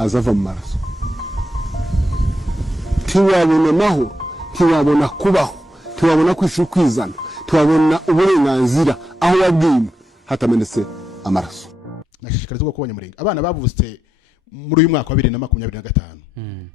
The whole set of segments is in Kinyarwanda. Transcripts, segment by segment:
azava mu maraso tiwabona naho tiwabona kubaho tiwabona kwizana tiwabona uburenganzira aho wabwimwe hatamenetse amaraso. Nashishikarizwa ko abanyamurenge abana bavutse muri uyu mwaka wa 2025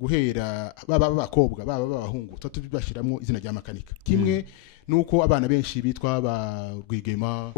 guhera baba bakobwa baba babahungu tutubashiramo izina rya makanika kimwe nuko abana benshi bitwa ba Rwigema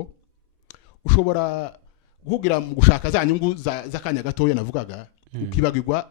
ushobora guhugira mu gushaka za nyungu zakanya gatoya navugaga ukibagirwa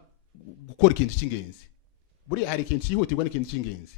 gukora ikintu cy'ingenzi. Buri hari ikintu cyihutirwa n'ikintu cy'ingenzi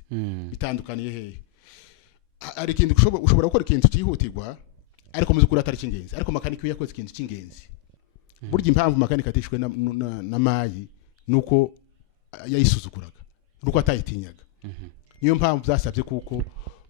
bitandukaniye hehe. Ari ikintu ushobora gukora ikintu cyihutirwa ariko muzi kuri atari cy'ingenzi ariko makanika yakoze ikintu cy'ingenzi. Burya impamvu makanika atishwe na mayi nuko yayisuzuguraga nuko atayitinyaga. Niyo mpamvu zasabye kuko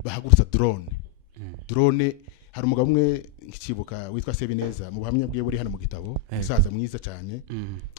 bahagurutsa drone hari umugabo umwe nkikibuka witwa Sebineza mu buhamya bwiye buri hano mu gitabo usaza mwiza cyane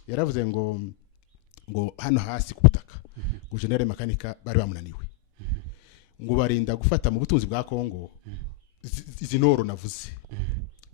yaravuze ngo hano hasi ku butaka ngo General Makanika bari bamunaniwe ngo barinda gufata mu butunzi bwa Kongo izi noro navuze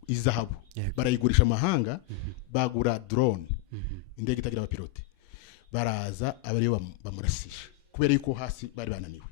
izahabu barayigurisha amahanga bagura drone indege itagira abapilote baraza abariyo bamurasisha kubera yuko hasi bari bananiwe.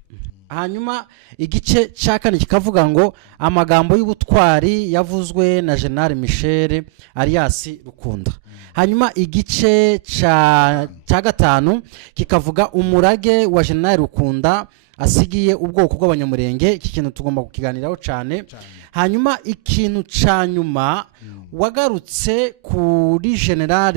Hanyuma igice cya kane kikavuga ngo amagambo y'ubutwari yavuzwe na General Michel Alias Rukunda. Hanyuma igice cya gatanu kikavuga umurage wa General Rukunda asigiye ubwoko bw'abanyamurenge. Iki kintu tugomba kukiganiraho cyane. Hanyuma ikintu cya nyuma wagarutse kuri General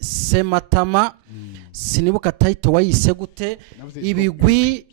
Sematama sinibuka title wayise gute ibigwi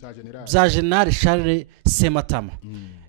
bya General Charles Sematama.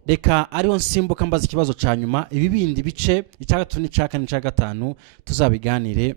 Reka ariho nsimbuka mbaza ikibazo cya nyuma ibibindi bice icya gatatu n'icya kane n'icya gatanu tuzabiganire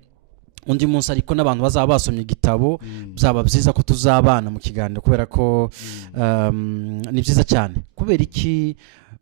undi munsi ariko n'abantu bazaba basomye igitabo byaba byiza ko tuzabana mu kiganiro kubera ko ni byiza cyane. Kubera iki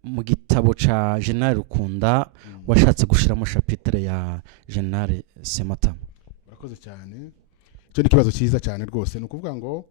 mu gitabo cya General Rukunda washatse gushiramo chapitre ya General Sematama? Murakoze cyane. Cyo nikibazo cyiza cyane rwose nukuvuga ngo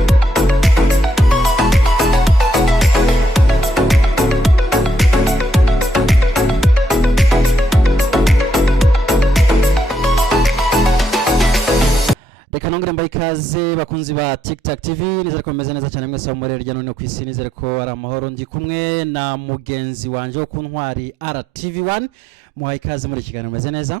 reka nongere mbaye ikaze bakunzi ba TikTok TV nizere ko meze neza cyane mwese muri rya none ku isi nizere ko ari amahoro ndi kumwe na mugenzi wanje wo kuntwari RTV1 muhaye ikaze muri kiganiro meze neza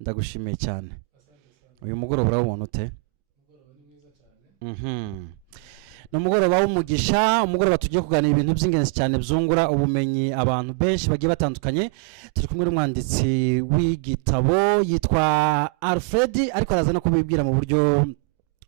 ndagushimiye cyane uyu mugoroba urabona ute n'umugoroba w'umugisha umugoroba tugiye kuganira ibintu by'ingenzi cyane byungura ubumenyi abantu benshi bagiye batandukanye turi kumwe n'umwanditsi w'igitabo yitwa Alfred ariko araza no kubibwira mu buryo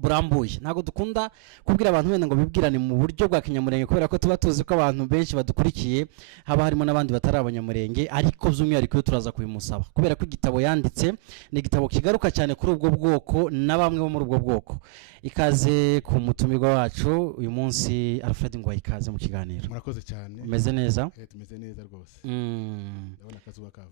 burambuye. Ntago dukunda kubwira abantu wenda ngo bibwirane mu buryo bwa kinyamurenge kubera ko tuba tuzi ko abantu benshi badukurikiye haba harimo n'abandi batari abanyamurenge ariko by'umwihariko turaza kubimusaba kubera ko igitabo yanditse ni igitabo kigaruka cyane kuri ubwo bwoko na bamwe bo muri ubwo bwoko. Ikaze ku mutumirwa wacu uyu munsi Alfred ngo ikaze mu kiganiro. Murakoze cyane. Umeze neza? Tumeze neza rwose. Ndabona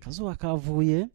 kazuba kavuye.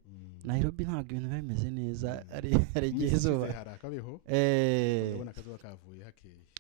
Nairobi ntabwo ibintu bimeze neza ari igihezo harakabeho ndabona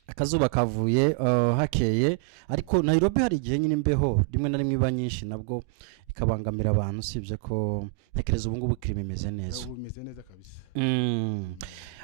akazuba kavuye hakeye ariko Nairobi hari igihe nyine imbeho rimwe na rimwe iba nyinshi nabwo ikabangamira abantu usibye ko ntekereza ubu ngubu kirimo imeze neza. Ubu imeze neza kabisa.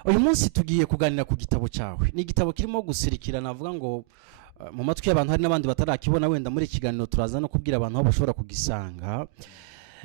Uyu munsi tugiye kuganira ku gitabo cyawe. Ni igitabo kirimo gusirikira navuga ngo mu matwi y'abantu hari n'abandi batarakibona wenda muri kiganiro turaza no kubwira abantu aho bashobora kugisanga.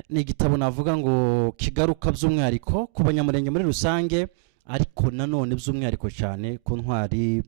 Ni igitabo navuga ngo kigaruka by'umwihariko ku banyamurenge muri rusange ariko nanone by'umwihariko cyane ku ntwari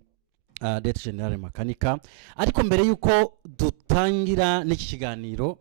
Lt General Makanika. Ariko mbere yuko dutangira n'iki kiganiro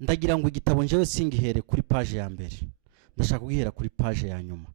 ndagira ngo igitabo njewe singihere kuri page ya mbere ndashaka kugihera kuri page ya nyuma.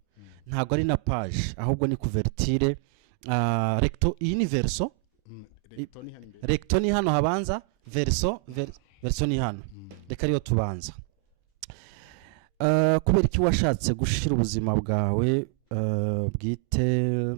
Ntago ari na page ahubwo ni couverture recto iyi ni verso recto ni hano habanza verso ni hano reka ariyo tubanza. Kubera iki washatse gushira ubuzima bwawe bwite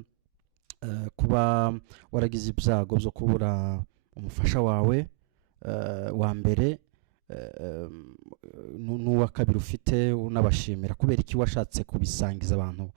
kuba waragize ibyago byo kubura umufasha wawe wa mbere n'uwa kabiri ufite unabashimira kubera iki washatse kubisangiza abantu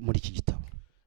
muri iki gitabo?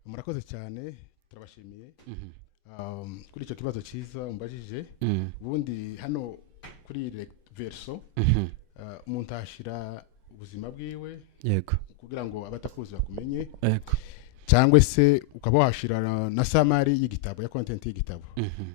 Murakoze cyane turabashimiye kuri icyo kibazo cyiza umbajije ubundi hano kuri verso umuntu ashira ubuzima bwiwe yego kugira ngo abatakuzi bakumenye yego cyangwa se ukaba washira na samari y'igitabo ya content y'igitabo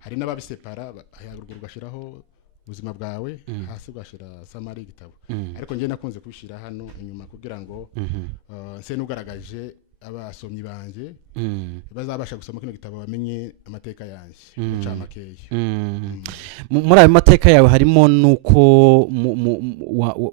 hari n'ababisepara hayagurwa ugashiraho ubuzima bwawe hasi ugashira samari y'igitabo ariko ngiye nakunze kubishira hano inyuma kugira ngo nse nugaragaje abasomyi banje bazabasha gusoma kino gitabo bamenye amateka yanjye mucamakeye muri ayo mateka yawe harimo nuko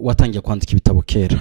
watangiye kwandika ibitabo kera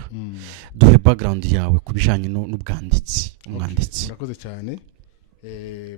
duhe background yawe kubijanye n'ubwanditsi umwanditsi urakoze cyane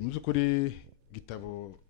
mu byukuri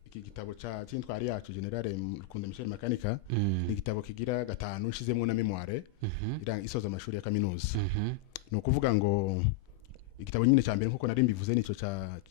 iki gitabo cy'intwari yacu General Rukundo Michel Makanika ni igitabo kigira 5 nshizemo na memoire isoza amashuri ya kaminuza no kuvuga ngo igitabo nyine cyambere nkuko nari mbivuze nico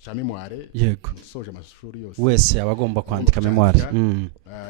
cha memoire yego soje amashuri yose wese abagomba kwandika memoire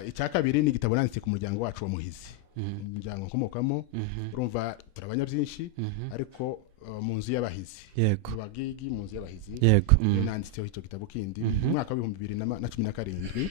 icya kabiri ni igitabo nanditse ku muryango wacu wa Muhizi umuryango nkomokamo urumva turabanya byinshi ariko mu nzu y'abahizi yego bagigi mu nzu y'abahizi yego nanditseho icyo gitabo kindi mu mwaka wa 2017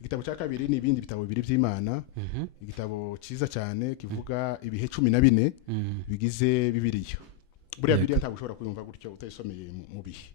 igitabo cya kabiri ni ibindi bitabo bibiri by'Imana igitabo cyiza cyane kivuga ibihe 14 bigize Bibiliya buriya Bibiliya ntabwo ushobora kuyumva gutyo utayisomeye mu bihe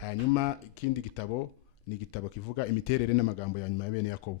hanyuma ikindi gitabo ni igitabo kivuga imiterere n'amagambo ya nyuma ya bene Yakobo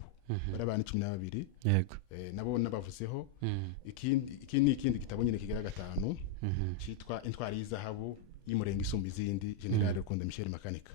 barabana 12 yego nabo nabavuzeho ikindi gitabo nyine kigira 5 cyitwa intwari y'izahabu y'umurenge isumba izindi General Rukundo Michel Makanika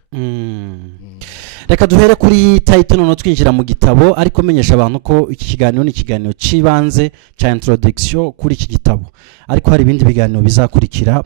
reka duhere kuri title none twinjira mu gitabo ariko menyesha abantu ko iki kiganiro ni ikiganiro cibanze ca introduction kuri iki gitabo ariko hari ibindi biganiro bizakurikira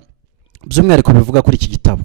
by'umwihariko bivuga kuri iki gitabo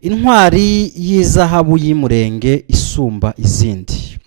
intwari y'izahabu y'umurenge isumba izindi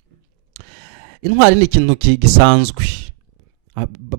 intwari ni ikintu gisanzwe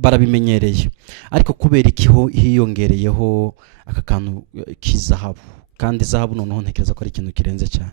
barabimenyereye ariko kubera ikiho hiyongereyeho aka kantu k'izahabu kandi zahabu noneho ntekereza ko ari ikintu kirenze cyane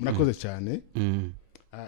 murakoze cyane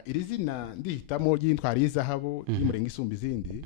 iri zina ndihitamo y'intwari y'izahabu y'umurenge isumba izindi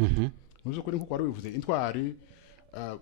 muzo kuri nkuko wari bivuze intwari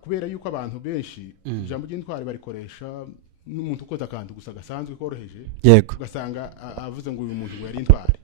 kubera yuko abantu benshi ijambo ry'intwari barikoresha n'umuntu ukoza akantu gusa gasanzwe koroheje yego ugasanga avuze ngo uyu muntu yari intwari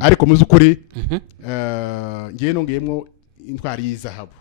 ariko muzo kuri ngiye nongeyemo intwari y'izahabu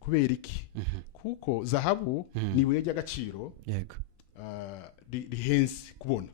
kubera iki kuko zahabu ni ibuye ry'agaciro yego rihenze kubona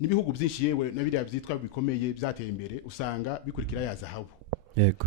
n'ibihugu byinshi yewe na biriya byitwa bikomeye byateye imbere usanga bikurikira ya zahabu yego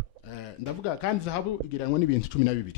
ndavuga kandi zahabu igiranwa n'ibintu 12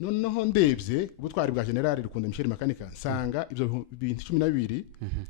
noneho ndebye ubutwari bwa General Rukundo Michel Makanika nsanga ibyo bintu 12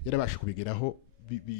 yarabasha kubigeraho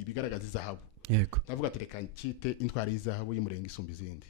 bigaragaza zahabu yego ndavuga tereka nkite intwari y'izahabu y'umurenge isumba izindi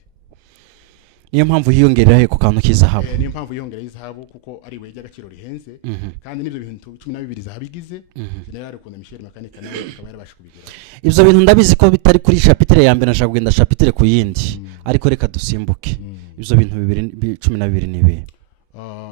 niyo mpamvu hiyongerera ku kantu k'izahabu niyo mpamvu hiyongerera izahabu kuko ari ibuye ry'agaciro rihenze kandi n'ibyo bintu 12 zahabigize General Rukundo Michel Makanika nawe akaba yarabasha kubigeraho ibyo bintu ndabizi ko bitari kuri chapitre ya mbere nashaka kugenda chapitre ku yindi ariko reka dusimbuke ibyo bintu 12 ni ibi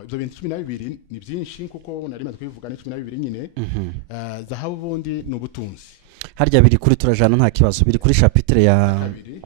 ibyo bintu 12 ni byinshi kuko nari maze kubivuga ni 12 nyine zahabu bundi ni ubutunzi harya biri kuri turajana nta kibazo biri kuri chapitre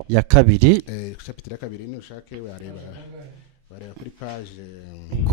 ya kabiri chapitre ya kabiri ni ushake wareba kuri page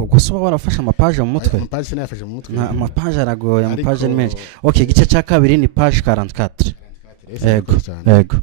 gusa warafasha amapage mu mutwe amapage sinayafashe mu mutwe amapage aragoye amapage ni menshi okay igice cya kabiri ni page 44 yego yego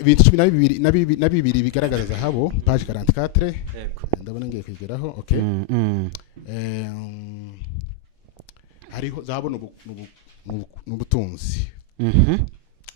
ibintu 12 na bibiri bigaragaza zahabu page 44 yego ndabona ngiye kwigeraho okay hariho zahabu n'ubutunzi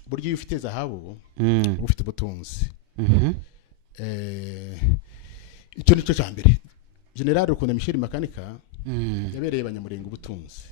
buryo iyo ufite zahabu ufite ubutunzi icyo nicyo cya mbere General Rukundo Michel Makanika yabereye abanyamurenge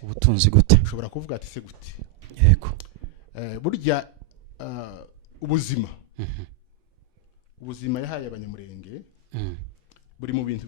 ubutunzi gute ushobora kuvuga ati se gute yego burya ubuzima yahaye abanyamurenge buri mu bintu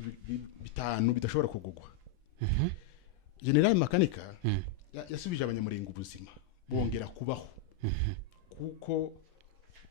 5 bidashobora kugugwa General Makanika yasubije abanyamurenge ubuzima bongera kubaho kuko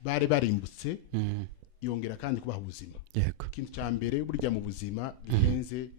bari barimbutse yongera kandi kubaho ubuzima yego ikintu cya mbere burya mu buzima gihenze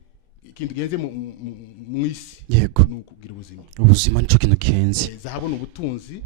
ikintu gihenze mu isi yego nukugira ubuzima nico kintu gihenze zahabona ubutunzi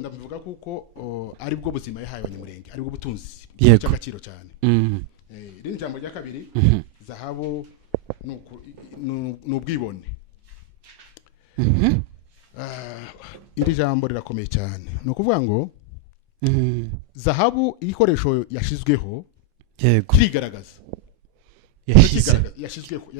ndavuga kuko ari bwo buzima yahaye abanyamurenge ari bwo butunzi cy'agaciro cyane rindi jambo rya kabiri zahabu n'ubwibone iri jambo rirakomeye cyane ni ukuvuga ngo zahabu igikoresho yashizweho yego kirigaragaza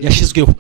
yashizweho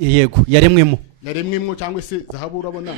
yego yaremwemo cyangwa se zahabu urabona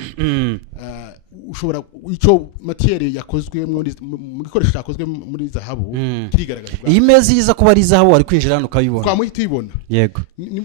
ushobora icyo matiere yakozwe mu gikoresho cyakozwe muri zahabu kirigaragaza iyi mezi yiza kuba ari zahabu wari kwinjira hano ukayibona twamuhita uyibona yego ni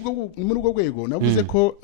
muri ubwo rwego navuze ko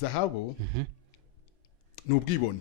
zahabu ni ubwibone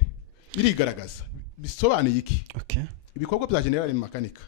irigaragaza bisobanuye iki ibikorwa bya general makanika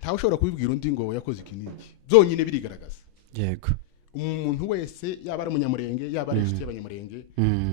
ntawe ushobora kubibwira undi ngo yakoze iki n'iki byonyine birigaragaza yego umuntu wese yaba ari umunyamurenge yaba ari inshuti y'abanyamurenge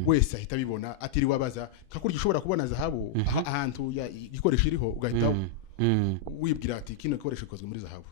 wese ahita abibona atiriwe abaza kakurya ushobora kubona zahabu ahantu igikoresho iriho ugahita wibwira ati kino gikoresho gikozwe muri zahabu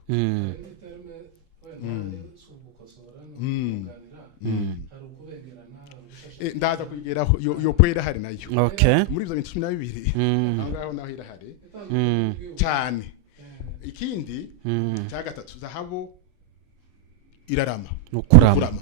ndaza kuyigeraho yo kwera hari nayo muri ibyo bintu 12 aho naho irahari cyane ikindi cya gatatu zahabu irarama nukurama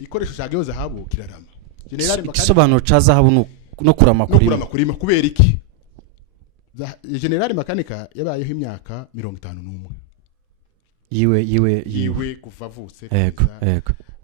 ikoresho cyageho zahabu kirarama igisobanuro ca zahabu no kurama kurima kubera iki general makanika yabayeho imyaka 51 yiwe kuva avutse yego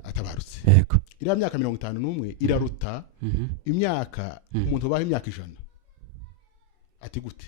atabarutse yego iriya myaka 51 iraruta imyaka umuntu ubaho imyaka 100 ati gute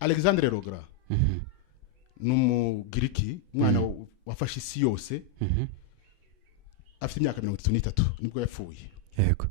Alexandre Rogra n'umugiriki umwana wafashe isi yose afite imyaka 33 nibwo yapfuye yego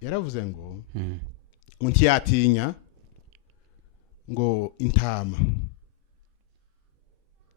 yaravuze ngo ntiyatinya ngo intama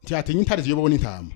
ntiyatinya intare ziyobowe n'intama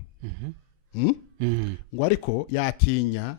ngo ariko yatinya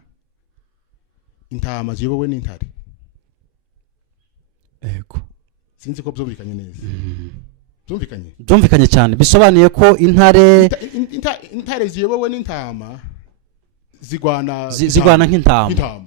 intama ziyobowe n'intare yego sinzi ko byumvikanye neza byumvikanye cyane bisobanuye ko intare ziyobowe n'intama zigwana nk'intama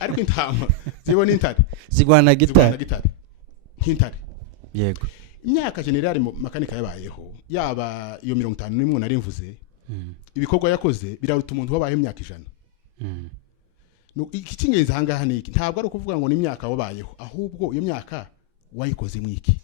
ariko intama ziyobowe n'intare zigwana gitare nk'intare yego imyaka general makanika yabayeho yaba iyo 51 nari mvuze ibikorwa yakoze biraruta umuntu wabaye imyaka 100 iki cy'ingenzi ahangaha ni iki ntabwo ari ukuvuga ngo ni imyaka wabayeho ahubwo iyo myaka wayikoze mwiki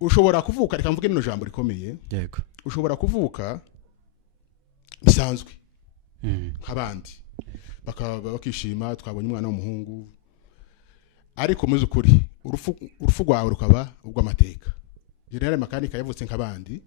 ushobora kuvuka reka mvuge nino jambo rikomeye yego ushobora kuvuka bisanzwe nk'abandi bakishima twabonye umwana w'umuhungu ariko muzi ukuri urufu rwawe rukaba ubw'amateka general makanika yavutse nk'abandi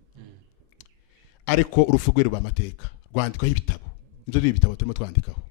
ariko urufu rwe ruba amateka rwandikwaho ibitabo inzo y'ibitabo turimo twandikaho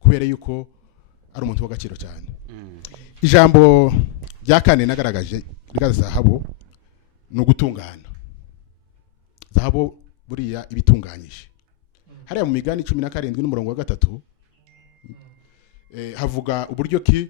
kubera yuko ari umuntu w'agaciro cyane ijambo rya kane nagaragaje kuri zahabu no gutungana zahabu buriya ibitunganyije hariya mu migani 17 n'umurongo wa 3 havuga uburyo ki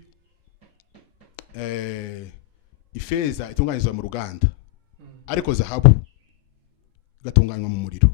ifeza itunganyirizwa mu ruganda ariko zahabu gatunganywa mu muriro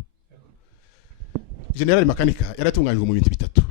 general makanika yaratunganyijwe mu bintu bitatu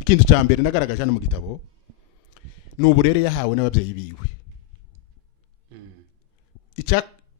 ikintu cya mbere nagaragaje hano mu gitabo ni uburere yahawe n'ababyeyi biwe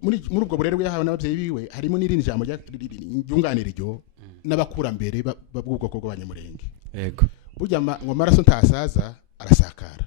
muri ubwo burere yahawe n'ababyeyi biwe harimo n'irindi jambo ryunganira iryo n'abakurambere b'ubwoko bw'abanyamurenge yego burya ngo amaraso ntasaza arasakara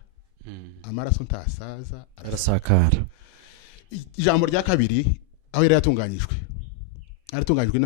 amaraso ntasaza arasakara ijambo rya kabiri aho yari yatunganyijwe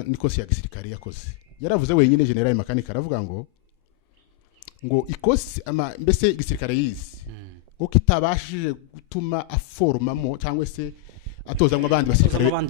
n'ikosi ya gisirikare yakoze yaravuze wenyine general makanika aravuga ngo ikosi mbese gisirikare yize ko kitabashije gutuma aformamo cyangwa se atozamwe abandi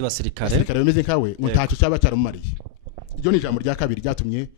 basirikare bameze nkawe ngo ntaco cyaba cyarumariye iryo ni ijambo rya kabiri ryatumye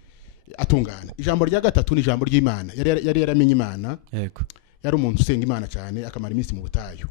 atungana ijambo rya gatatu ni ijambo ry'Imana yari yaramenye Imana yego yari umuntu usenga Imana cyane akamara iminsi mu butayu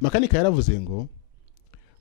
makanika yaravuze ngo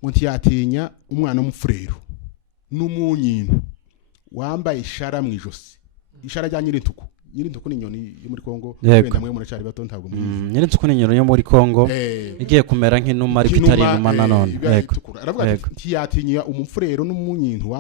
ntiyatinya umwana w'umufurero n'umunyintu wambaye ishara mu ijosi ishara rya nyirintuku ni inyoni yo muri Kongo wenda mwe muracari bato ntabwo muyizi nyirintuku ni inyoni yo muri Kongo igiye kumera nk'inuma ariko itari inuma nanone yego aravuga ati ntiyatinya umufurero n'umunyintu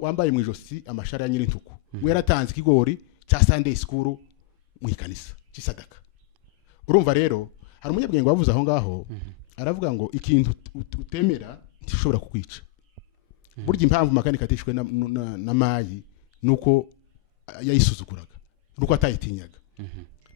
wambaye mu ijosi amashara ya nyirintuku we yaratanze ikigori cya Sunday school mu ikanisa cy'isadaka urumva rero hari umunyabwenge wavuze aho ngaho aravuga ngo ikintu utemera ntishobora kukwica burya impamvu makanika atishwe na mayi nuko yayisuzuguraga nuko atayitinyaga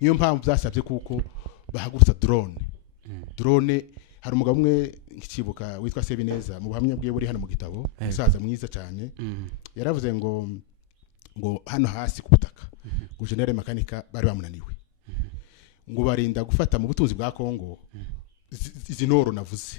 niyo mpamvu byasabye kuko bahagurutsa drone hari umugabo umwe nkikibuka witwa Sebineza mu buhamya bwe buri hano mu gitabo umusaza mwiza cyane yaravuze ngo hano hasi ku butaka ngo General Makanika bari bamunaniwe ngo barinda gufata mu butunzi bwa Kongo izi noro navuze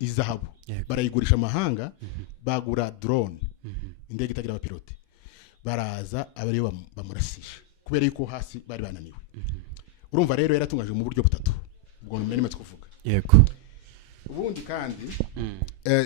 izahabu barayigurisha amahanga bagura drone indege itagira abapilote baraza abari bamurasisha kubera yuko hasi bari bananiwe urumva rero yaratungaje mu buryo butatu ubwo nari kuvuga yego ubundi kandi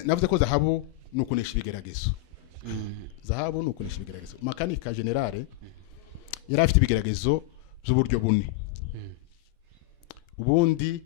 navuze ko zahabu nukunesha ibigeragezo zahabu nukunesha ibigeragezo Makanika General yari afite ibigeragezo by'uburyo bune ubundi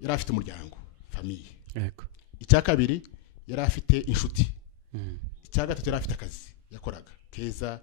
yari afite umuryango famille yego icya kabiri yari afite inshuti icya gatatu yari afite akazi yakoraga keza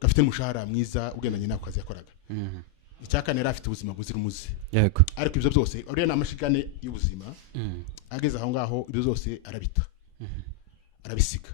gafite umushahara mwiza ugendanye n'ako kazi yakoraga icya kane yari afite ubuzima buzira umuze yego ariko ibyo byose uriya n'amashigane y'ubuzima ageze aho ngaho ibyo byose arabita arabisiga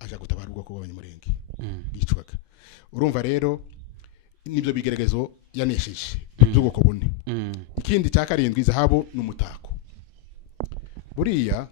aje gutabara ubwoko bw'abanyamurenge bicwaga urumva rero nibyo bigeragezo yanesheje by'ubwoko bune ikindi cya karindwi zahabu n'umutako buriya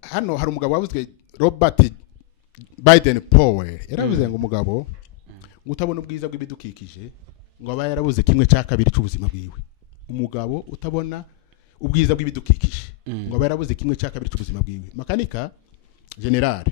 hano hari umugabo wavuzwe Robert Biden Powell yaravuze ngo umugabo utabona ubwiza bw'ibidukikije ngo aba yarabuze kimwe cya kabiri cy'ubuzima bwiwe umugabo utabona ubwiza bw'ibidukikije ngo aba yarabuze kimwe cya kabiri cy'ubuzima bwiwe Makanika General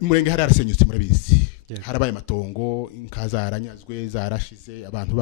umurenge hari arasenyutse murabizi harabaye amatongo inka zaranyazwe zarashize abantu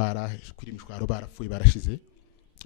kuri imishwaro barapfuye barashize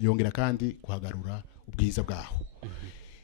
yongera kandi kuhagarura ubwiza bwaho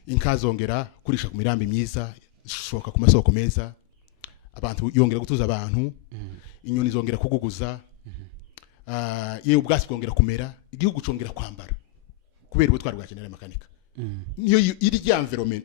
inka zongera kurisha ku mirambi myiza zishoka ku masoko meza abantu yongera gutuza abantu inyoni zongera kuguguza yewe ubwasi bwongera kumera igihugu congera kwambara kubera ubutwari bwa General Makanika niyo iri rya environment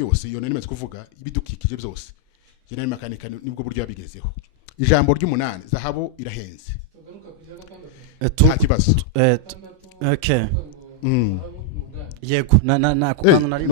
yose iyo nari maze kuvuga ibidukikije byose General Makanika nibwo buryo yabigezeho ijambo ry'umunani zahabu irahenze nta kibazo okay yego na kukano nari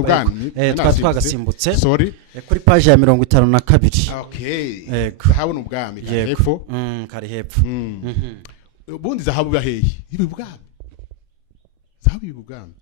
twagasimbutse sorry kuri page ya 52 okay zahabu n'ubwami hepfo kari hepfo ubundi zahabu baheye ibibwami zahabu ibibwami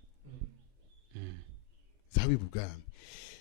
zahabu ibibwami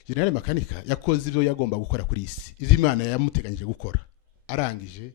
General Makanika yakoze ibyo yagomba gukora kuri isi izimana yamuteganyije gukora arangije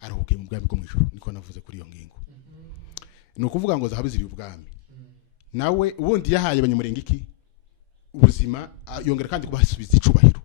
aruhuke mu bwami bwo mu ijuru niko navuze kuri iyo ngingo no kuvuga ngo zahabu ziri ubwami nawe ubundi yahaye abanyamurenge iki ubuzima yongera kandi kubasubiza icubahiro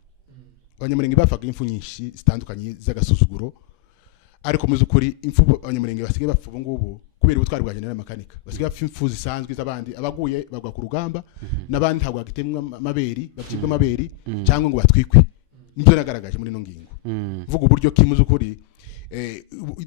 abanyamurenge bafaga imfu nyinshi zitandukanye z'agasuzuguro ariko muzi ukuri imfu abanyamurenge basigaye bapfa ubu ngubu kubera ubutwari bwa General Makanika basigaye bapfa imfu zisanzwe z'abandi abaguye bagwa ku rugamba n'abandi ntabwo bagitemwa amaberi bakibwa amaberi cyangwa ngo batwikwe nibyo nagaragaje muri no ngingo mvuga uburyo kimuze ukuri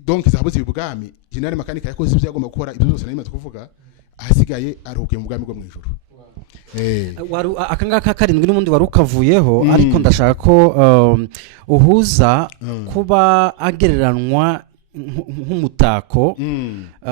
donc zahabuze ibubwami General Makanika yakoze ibyo yagomba gukora ibyo byose narimaze kuvuga ahasigaye aruhukiye mu bwami bwo mu ijuru akangaka karindwi n'ubundi wari ukavuyeho ariko ndashaka ko uhuza kuba agereranwa nk'umutako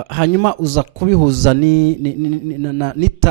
hanyuma uza kubihuza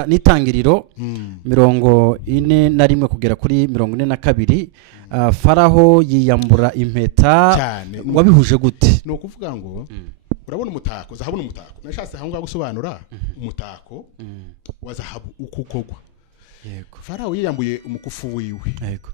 n'itangiriro 41 kugera kuri 42 Faraho yiyambura impeta wabihuje gute no kuvuga ngo urabona umutako zahabu n'umutako nashatse aho ngaho gusobanura umutako wa zahabu ukukogwa yego Faraho yiyambuye umukufu wiwe yego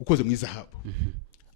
ukoze mu zahabu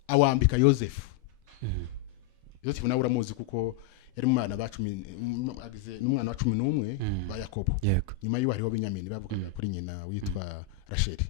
awambika Yosefu Yosefu nawe uramuzi kuko yari mu mwana ba 10 agize n'umwana wa 11 ba Yakobo nyuma yiwe hariho Benyamini bavugaga kuri nyina witwa Rasheli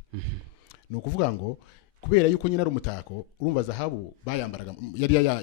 no kuvuga ngo kubera yuko nyina ari umutako urumva zahabu bayambaraga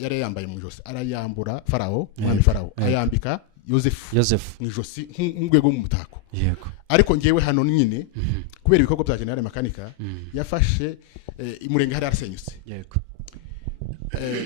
yari yambaye mu ijosi arayambura Faraho umwami Faraho ayambika Yosefu mu ijosi nk'ugwego mu mutako yego ariko ngewe hano nyine kubera ibikorwa bya General Makanika yafashe imurenge hari arasenyutse yego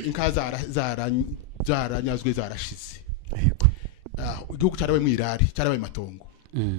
inka zaranyazwe zarashize yego igihugu cyarabaye mwirari cyarabaye matongo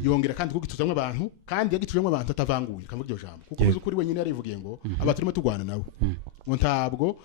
yongera kandi kugituzamwe abantu kandi yagitujemwe abantu atavanguye kavuga iryo jambo kuko uzi kuri wenyine yarivugiye ngo abaturimo tugwana nawe ngo ntabwo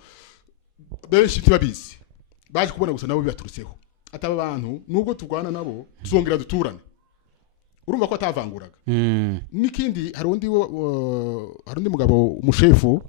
benshi tibabizi baje kubona gusa nabo bibaturutseho ataba abantu nubwo tugwana nabo tuzongera duturane urumva ko atavanguraga n'ikindi hari undi mugabo umushefu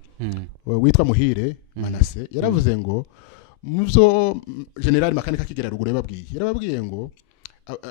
witwa Muhire Manase yaravuze ngo muzo general makanika kigera ruguru yarababwiye ngo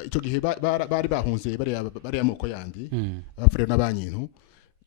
icyo gihe bari bahunze bari amoko yandi abafurero n'abanyintu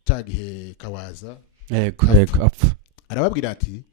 cyagihe Kawaza yego apfa arababwira ati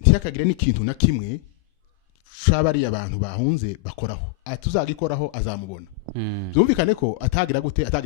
ntiyakagire n'ikintu na kimwe shabari abantu bahunze bakoraho atuzagikoraho azamubona byumvikane ko atagira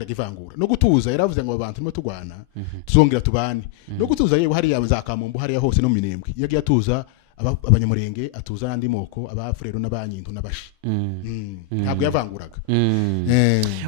ivangura no gutuza yaravuze ngo abantu turimo tugwana tuzongera tubane no gutuza yewe hari za Kamumbu hari hose no Minembwe yagiye atuza abanyamurenge atuza n'andi moko abafurero n'abanyintu n'abashi ntabwo yavanguraga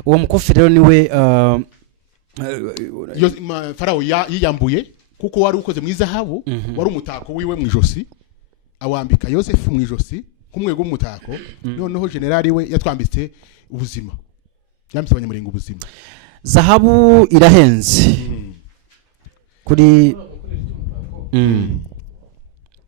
uwo mukofi rero niwe Farao yiyambuye kuko wari ukoze mu izahabu wari umutako wiwe mu ijosi awambika Yosefu mu ijosi kumwego umutako noneho generali we yatwambitse ubuzima yambitse abanyamurenge ubuzima zahabu irahenze kuri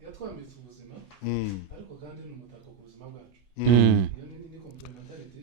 yatwambitse ubuzima ariko kandi ni umutako ku buzima bwacu iyo ni complementarity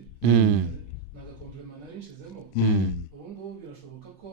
naga complementary nshizemo ubu ngubu birashoboka ko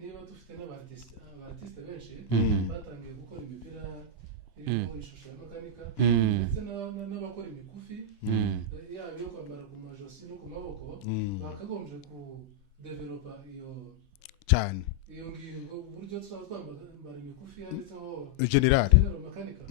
niba dufite n'abartiste benshi batangiye gukora imipira irimo ishusho ya makanika ndetse n'abakora imikufi yaba iyo kwambara ku majosi no ku maboko bakagombye ku developa iyo cyane iyo ngingo uburyo twambara imikufi yanditseho general makanika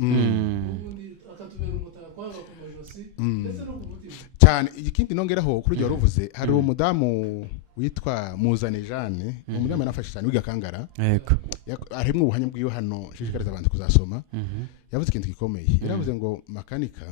ubundi akatubera umutako waba ku majosi ndetse no ku mutima cyane ikindi nongeraho kuri ryo ruvuze hari umudamu witwa Muzane Jeanne umudamu nafashe cyane wiga Kangara yego arimo ubuhanya bwiwe hano shishikariza abantu kuzasoma yavuze ikintu gikomeye yaravuze ngo makanika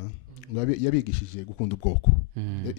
yabigishije gukunda ubwoko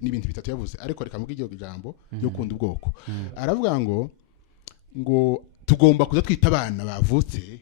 n'ibintu bitatu yavuze ariko reka mvuge iryo jambo ryo gukunda ubwoko aravuga ngo tugomba kuza twita abana bavutse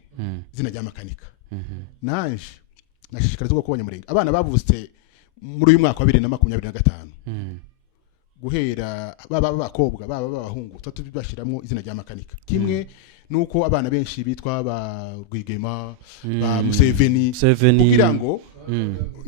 izina rya makanika nanje nashishikariza ubwoko bw'abanyamurenge abana bavutse muri uyu mwaka wa 2025 guhera baba abakobwa baba abahungu tutubashiramo izina rya makanika kimwe nuko abana benshi bitwa ba Rwigema ba Museveni kugira ngo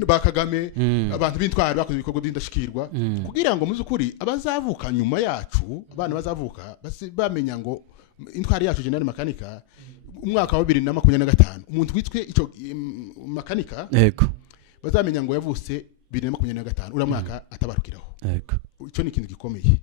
bakagame abantu bintwara bakoze ibikorwa by'indashikirwa kugira ngo muzukuri abazavuka nyuma yacu abana bazavuka bamenya ngo intwari yacu general makanika umwaka wa 2025 umuntu witwe ico makanika yego bazamenya ngo yavutse 2025 ura mwaka atabarukiraho yego icyo ni ikintu gikomeye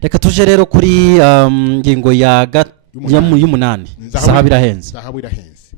reka tuje rero kuri ngingo y'umunani zahabu irahenze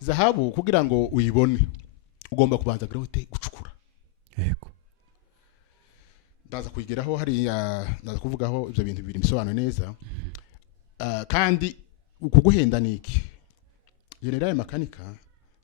zahabu kugira ngo uyibone ugomba kubanza grote gucukura yego ndaza kuyigeraho hari ndaza kuvugaho ibyo bintu bibiri bisobanura neza kandi ukuguhenda niki general makanika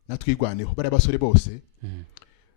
natwigwaneho bari abasore bose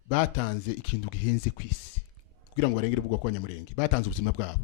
batanze ikintu gihenze kwisi kugira ngo barengere ubwo kwanyamurenge batanze ubuzima bwabo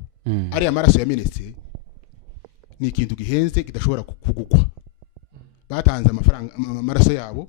ari amaraso yamenetse ni ikintu gihenze kidashobora kugugwa batanze amafaranga amaraso yabo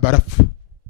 barapfa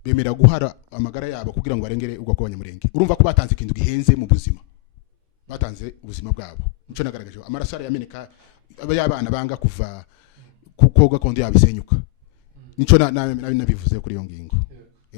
bemera guhara amagara yabo kugira ngo barengere ubwo kwanyamurenge urumva ko batanze ikintu gihenze mu buzima batanze ubuzima bwabo nico nagaragaje amaraso yameneka abana banga kuva koga kondo yabisenyuka nico nabivuze kuri iyo ngingo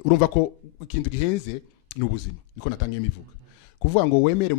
urumva ko ikintu gihenze ni ubuzima niko natangiye imivuga kuvuga ngo wemere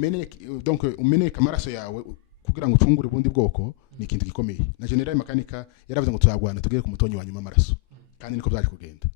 umeneke amaraso yawe kugira ngo ucungure ubundi bwoko ni ikintu gikomeye na general makanika yaravuze ngo tuzagwana tugere ku mutonyi wa nyuma amaraso kandi niko byaje kugenda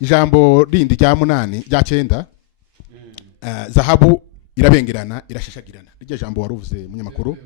ijambo rindi rya 8 rya 9 zahabu irabengerana irashashagirana iryo jambo waruvuze munyamakuru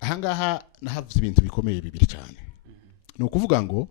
ahangaha nahavuze ibintu bikomeye bibiri cyane ni ukuvuga ngo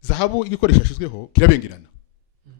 zahabu igikoresho yashizweho kirabengerana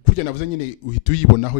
kurya navuze nyine uhita uyibonaho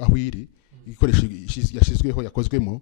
aho iri igikoresho yashizweho yakozwemo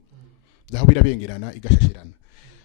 zahabu irabengerana igashashirana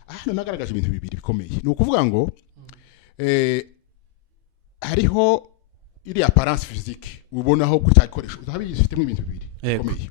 hano nagaragaje ibintu bibiri bikomeye ni ukuvuga ngo hariho iri apparence physique ubonaho ku cyagikoresho zahabu yifitemo ibintu bibiri bikomeye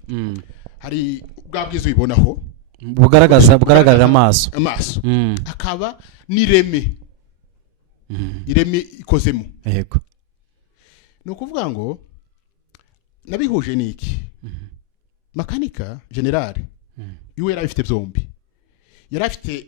hari bwa bwiza uyibonaho bugaragarira amaso akaba n'ireme ireme ikozemo yego ni ukuvuga ngo nabihuje niki makanika general iwe yari afite byombi yari afite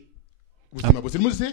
ubuzima buzirimuze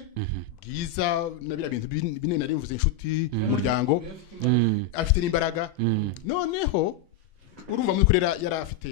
bwiza nabira bintu bine nari mvuze inshuti umuryango afite n'imbaraga noneho urumva muri kurera yari afite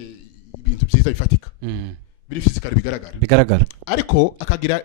ibintu byiza bifatika biri physical bigaragara ariko akagira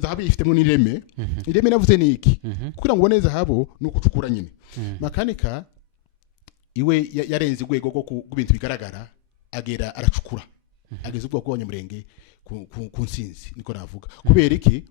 zahabu yifitemo n'ireme ireme navuze ni iki kugira ngo ubone zahabu nuko ucukura nyine makanika iwe yarenze urwego rwo kubintu bigaragara agera aracukura ageze ubwoko bw'abanyamurenge ku nsinzi niko navuga kubera iki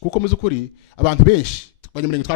kuko muzi ukuri abantu benshi abanyamurenge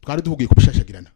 twari duhugiye kubishashagirana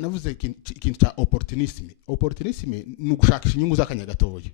navuze ikintu cya opportunisme ni ugushakisha inyungu z'akanya gatoya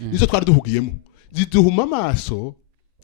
nizo twari duhugiyemo ziduhuma amaso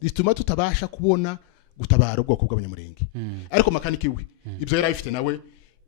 zituma tutabasha kubona gutabara ubwoko bw'abanyamurenge ariko makaniki we ibyo yari afite nawe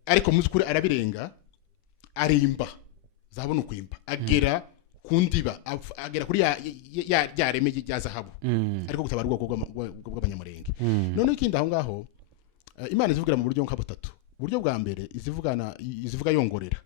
ariko muzi ukuri arabirenga arimba zabona ukwimba agera kundiba agera kuri ya reme ya zahabu ariko gutabara ubwoko bw'abanyamurenge none ikindi aho ngaho Imana izivugira mu buryo nka butatu buryo bwa mbere izivuga yongorera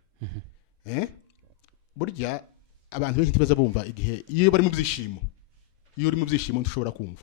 burya abantu benshi tibaza bumva igihe iyo bari mu byishimo iyo uri mu byishimo ntushobora kumva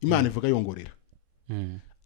Imana ivuga yongorera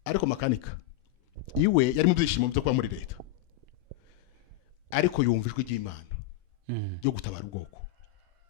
ariko makanika iwe yari mu byishimo byo kuba muri leta ariko yumva ijwi ry'Imana yo gutabara ubwoko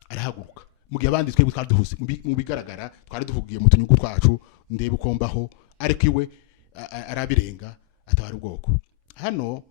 arahaguruka mu gihe abandi twebwe twari duhuze mu bigaragara twari duhugiye mu tunyugu twacu ndebe ukombaho ariko iwe arabirenga atabara ubwoko hano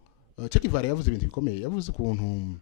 Chekivare yavuze ibintu bikomeye yavuze ukuntu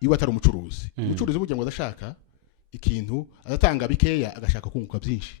iwe atari umucuruzi burya ngo adashaka ikintu adatanga bikeya agashaka kunguka byinshi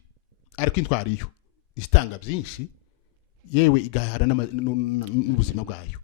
ariko intwariyo isitanga byinshi yewe igahara n'ubuzima bwayo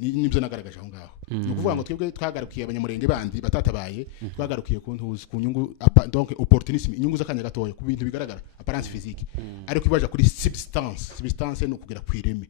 nibyo nagaragaje aho ngaho no kuvuga ngo twebwe twagarukiye abanyamurenge bandi batatabaye twagarukiye ku nyungu donc opportunisme inyungu z'akanya gatoya ku bintu bigaragara apparence physique ariko ibaje kuri substance no kugira kwireme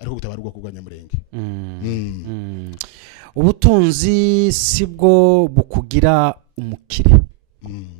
ariko gutabara ubwoko bw'abanyamurenge ubutunzi sibwo bukugira umukire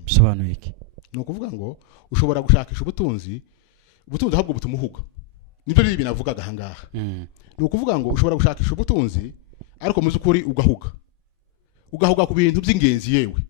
bisobanuye iki no kuvuga ngo ushobora gushakisha ubutunzi ahubwo butumuhuga nibyo bibi navugaga hangaha ni ukuvuga ngo ushobora gushakisha ubutunzi ariko muzi ukuri ugahuga ku bintu by'ingenzi yewe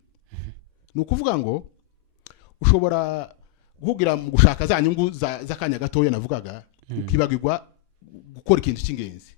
ni ukuvuga ngo ushobora guhugira mu gushaka za nyungu z'akanya gatoya navugaga ukibagirwa gukora ikintu cy'ingenzi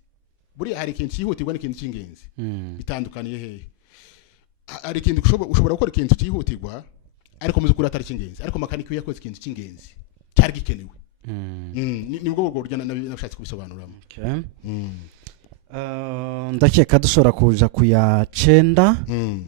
buriya hari ikintu cyihutirwa n'ikintu cy'ingenzi bitandukaniye hehe hari ikintu ushobora gukora ikintu cyihutirwa ariko muzi ukuri atari cy'ingenzi ariko makaniki yakoze ikintu cy'ingenzi cyari gikenewe nibwo buryo nabashatse kubisobanuramo ndakeka dushobora kuja ku ya 9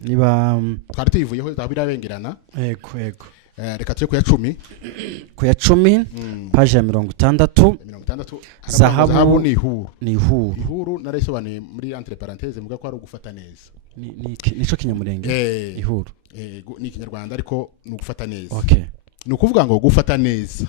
niba twari tuyivuyeho zabirabengerana yego reka tuje ku ya 10 page ya 60 zahabu ni ihuru narayisobanuye muri entre parenthèse muga ko ari ugufata neza nico kinyamurenge ihuru ni ikinyarwanda ariko ni ugufata neza okay ni ukuvuga ngo gufata neza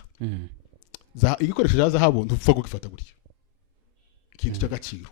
igikoresho cya zahabu ntupfa kugifata gutya ikintu cy'agaciro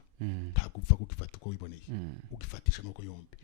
ntabwo upfa kugifata uko wiboneye ugifatisha amaboko yombi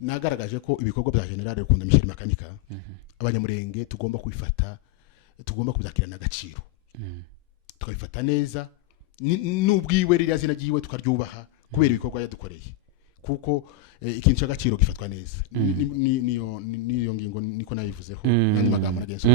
nagaragaje ko ibikorwa bya General Rukunda Michel Makanika abanyamurenge tugomba kubifata tugomba kubyakirana agaciro tukabifata neza n'ubwiwe ririya zina giwe tukaryubaha kubera ibikorwa yadukoreye kuko ikintu cy'agaciro gifatwa neza niyo ngingo niko nayivuzeho nandi magambo nagenzo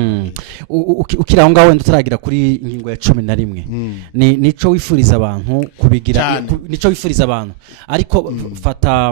ukira aho ngaho wenda utaragira kuri ingingo ya 11 nico wifuriza abantu kubigira nico wifuriza abantu ariko fata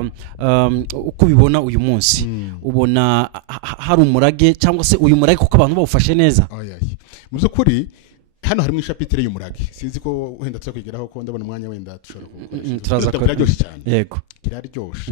uko bibona uyu munsi ubona hari umurage cyangwa se uyu murage kuko abantu bawufashe neza muzo kuri hano harimo ishapitre y'umurage sinzi ko wenda tuzakugeraho ko ndabona umwanya wenda turaza kiraryoshe cyane yego kiraryoshe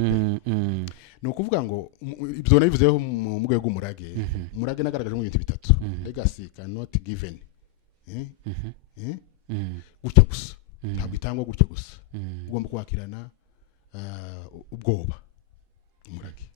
no kuvuga ngo ibyo nabivuzeho mu rwego rw'umurage umurage nagaragaje mu bintu bitatu legacy cannot given gutya gusa ntabwo itangwa gutya gusa ugomba kwakirana ubwoba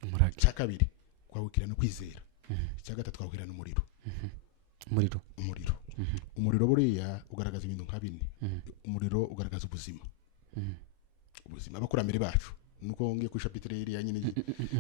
umurage cya kabiri kwakirana kwizera cya gatatu kwakirana umuriro umuriro buriya ugaragaza ibintu nka bine umuriro ugaragaza ubuzima abakurambere bacu nuko ngiye ku chapitre iri nyine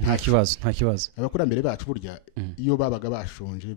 nta kibazo abakurambere bacu burya iyo babaga bashonje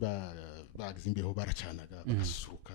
bagize imbeho baracanaga bagasuruka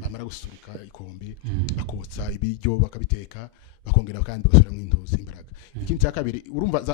bamara gusuruka ikombe bakotsa ibiryo bakabiteka bakongera kandi bagasubira mu intuzi imbaraga ikindi cya kabiri urumva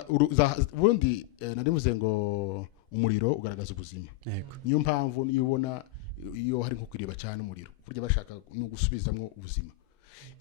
ubundi narivuze ngo umuriro ugaragaza ubuzima niyo mpamvu niyo ubona iyo hari nko kureba cyane umuriro burya bashaka no gusubizamwo ubuzima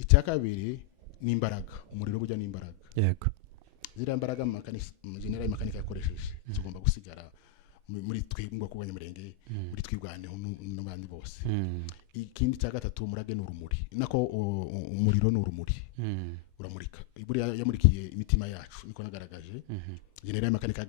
icya kabiri ni imbaraga umuriro burya ni imbaraga yego ziriya mbaraga general makanika yakoresheje zigomba gusigara muri twebwe ko banyamurenge muri twibwaneho n'abandi bose. Ikindi cya gatatu umurage n'urumuri nako umuriro n'urumuri uramurika buriya yamurikiye imitima yacu niko nagaragaje. General makanika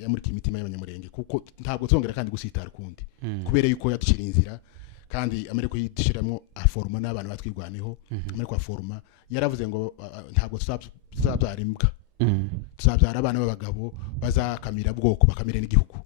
yamurikiye imitima y'abanyamurenge kuko ntabwo tuzongera kandi gusitara kundi kubera yuko yadushira inzira kandi amereko yidishiramo aforma n'abantu batwirwaneho amereko aforma yaravuze ngo ntabwo tuzabyara imbwa tuzabyara abana b'abagabo bazakamira bwoko bakamira n'igihugu.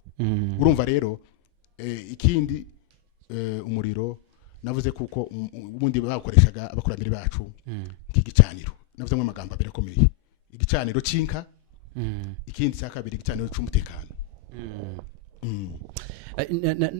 Urumva rero ikindi umuriro navuze kuko ubundi bakoreshaga abakurambere bacu nk'igicaniro navuze mu magambo abiri akomeye igicaniro cinka ikindi cya kabiri igicaniro cy'umutekano.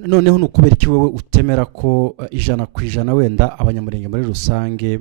Noneho nukubera iki wowe utemera ko 100% wenda abanyamurenge muri rusange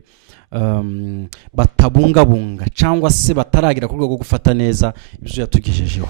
batabungabunga cyangwa se bataragira ku rwego rwo gufata neza ibyo yatugejejeho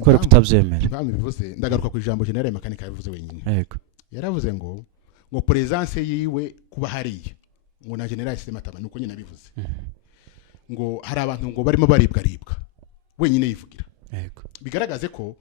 ko kutabyemera? Bivuze ndagaruka ku ijambo general makanika yavuze wenyine. Yego yaravuze ngo presence yiwe kuba hariya ngo na general Sematama nuko nyine bivuze ngo hari abantu ngo barimo baribwa wenyine yivugira. Yego bigaragaze ko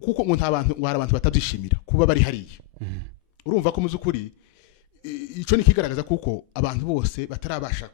kuko ngo hari abantu batabyishimira kuba bari hariya. Urumva ko muzukuri ico nikigaragaza kuko abantu bose batarabasha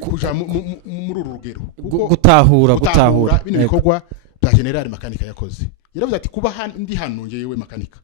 kuja muri uru rugero gutahura bino bikorwa bya general makanika yakoze. Yaravuze ati kuba ndi hano ngewe makanika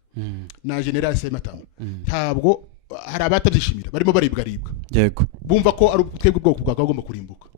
na general Sematama ntabwo hari abatabyishimira barimo baribwa. Yego bumva ko ari twebwe ubwoko bwagomba kurimbuka.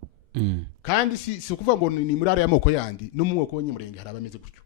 Kandi si ukuvuga ngo ni muri ari amoko yandi no mu mwoko w'Abanyamurenge hari abameze gutyo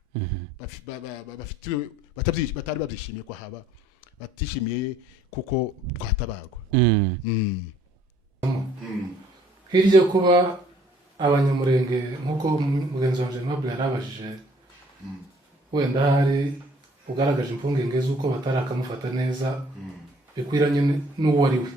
batari babyishimiye ko haba batishimiye kuko twatabagwa. Hirya kuba abanyamurenge nkuko mugenzi wanje Mabel yarabajije wenda hari ugaragaje impungenge z'uko batarakamufata neza bikwiranye n'uwo ari we.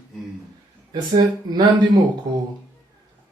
Ese nandi moko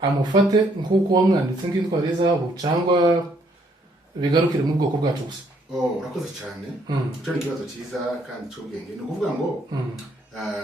amufate nkuko wamwanditse ngintware zabo cyangwa bigarukire mu bwoko bwacu gusa? Urakoze cyane. Cyo ni kibazo cyiza kandi cy'ubwenge. No kuvuga ngo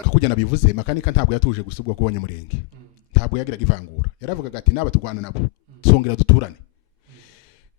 kakujyana bivuze makanika ntabwo yatuje gusubwa ku banyamurenge. Ntabwo yagiraga ivangura. Yaravugaga ati naba turwana nabo tsongera duturane.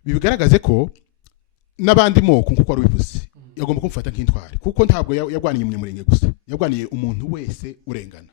Bibigaragaze ko nabandi moko nkuko ari bivuze yagomba kumufata nk'intware kuko ntabwo yagwaniye umunyamurenge gusa yagwaniye umuntu wese urengana.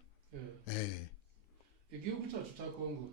Igihugu cyacu cya Kongo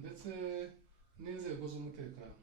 ndetse n'inzego z'umutekano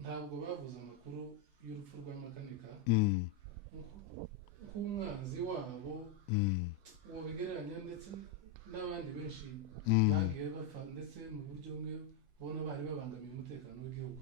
ntabwo bavuze amakuru y'urupfu rwa makanika nk'umwanzi wabo uwo bigereranya ndetse n'abandi benshi bagiye bapfa ndetse mu buryo bumwe ubona bari babangamiye umutekano w'igihugu.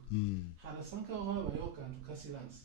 Harasa nkaho habayeho akantu ka silence.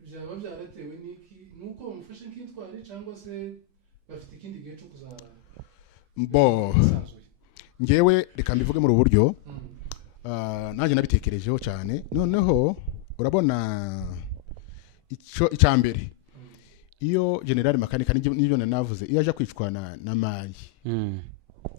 Byaba byaratewe n'iki nuko bamufashe nk'intwari cyangwa se bafite ikindi gihe cyo kuzaba ngewe reka mbivuge muri uburyo naje nabitekerejeho cyane. Noneho urabona icambere iyo general makanika n'ibyo navuze iyo aje kwicwana na mayi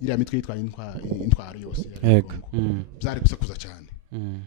iriya mitwe yitwa intwaro yose yari byari gusakuza cyane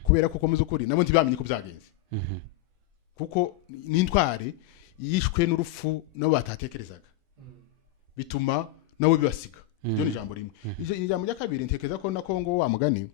kubera kuko muzukuri nabo ntibamenye ko byagenze kuko n'intware yishwe n'urupfu nabo batatekerezaga bituma nabo bibasiga. Byo ni jambo rimwe. Ijambo rya kabiri ntekeza ko na Kongo wa mugani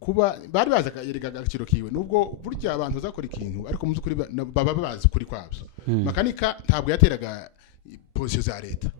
kuba bari bazaga yeregaga agaciro kiwe nubwo burya abantu zakora ikintu ariko muzukuri baba bazi kuri kwabyo. Makanika ntabwo yateraga position za leta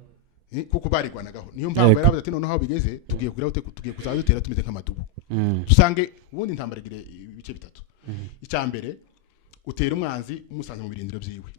kuko barigwanagaho. Niyo mpamvu yaravuze ati noneho bigeze tugiye kugira tugiye kuzadutera tumeze nk'amadubu. Dusange ubundi ntambarigire ibice bitatu. Icambere utera umwanzi umusanze mu birindiro byiwe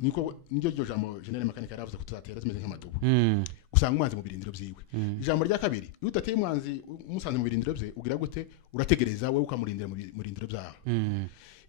niryo jambo general makanika yaravuze ko tuzatera tumeze nk'amadubu usanga umwanzi mu birindiro byiwe. Ijambo rya kabiri iyo utateye umwanzi umusanze mu birindiro bye ugira gute urategereza wowe ukamurindira mu birindiro byawe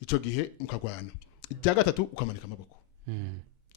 ico gihe ukagwana. Ijya gatatu ukamanika amaboko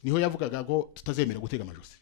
niho yavugaga ngo tutazemera gutega amajosi.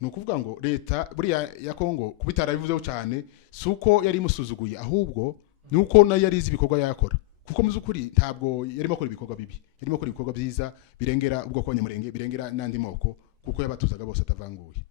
Nukuvuga ngo leta buriya ya Kongo kubitara bivuzeho cyane suko yari musuzuguye ahubwo nuko na yari izi bikorwa yakora kuko muzukuri ntabwo yarimo akora ibikorwa bibi yarimo akora ibikorwa byiza birengera ubwo kwanyamurenge birengera nandi moko kuko yabatuzaga bose atavanguye.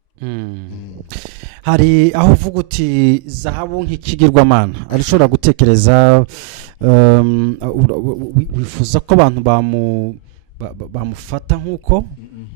Hari aho uvuga uti zahabu nk'ikigirwamana arishobora gutekereza wifuza ko abantu bamufata nkuko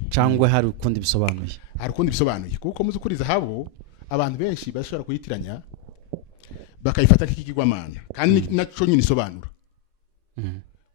cyangwa hari ukundi bisobanuye? Hari ukundi bisobanuye kuko muzukuri zahabu abantu benshi bashobora kuyitiranya bakayifata nk'ikigwamana kandi naco nyine isobanura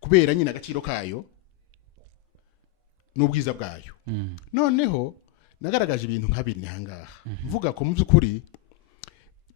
kubera nyine agaciro kayo n'ubwiza bwayo noneho nagaragaje ibintu nk'abiri hangaha mvuga ko mu by'ukuri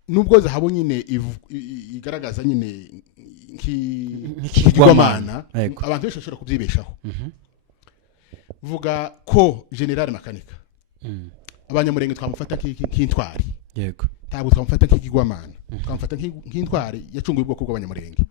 nubwo zahabu nyine igaragaza nyine nk'ikigwamana abantu benshi bashobora kubyibeshaho vuga ko General Makanika abanyamurenge twamufata nk'intwari yego ntabwo twamufata nk'ikigwamana twamufata nk'intwari yacunguye ubwoko bw'abanyamurenge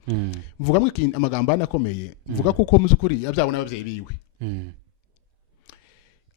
mvugamwe amagambo anakomeye mvuga kuko mu by'ukuri yabyabona ababyeyi biwe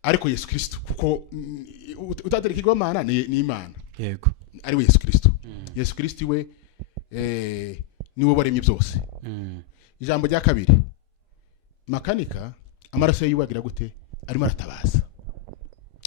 ariko Yesu Kristo kuko utatera ikigwamana ni Imana yego ari we Yesu Kristo Yesu Kristo we niwe waremye byose ijambo rya kabiri Makanika amaraso yiwe agira gute arimo aratabaza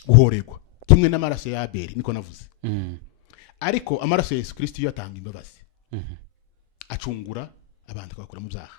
guhoregwa kimwe n'amaraso ya Abeli niko navuze ariko amaraso ya Yesu Kristo yatanga imbabazi acungura abantu bakora mu byaha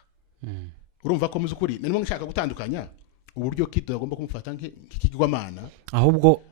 urumva ko muzukuri narimo nshaka gutandukanya uburyo kitagomba kumufata nk'ikigwamana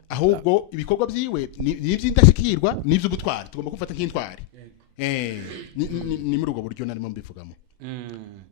ahubwo ibikorwa byiwe ni by'indashikirwa n'iby'ubutwari tugomba kumufata nk'intwari ni muri ubwo buryo narimo mbivugamo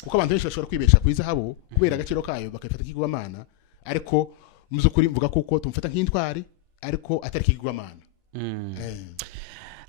kuko abantu benshi bashobora kwibesha kwiza habo kubera agaciro kayo bakayifata nk'ikigwamana ariko muzukuri mvuga kuko tumufata nk'intwari ariko atari ikigwamana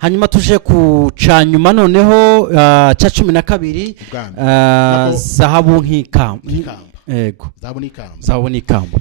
hanyuma tuje ku canyuma noneho ca 12 zahabu nk'ikamba yego zahabu n'ikamba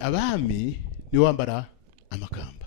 abami ni wambara amakamba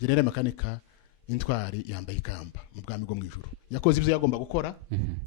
General Makanika intwari yambaye ikamba mu bwami bwo mwijuru yakoze ibyo yagomba gukora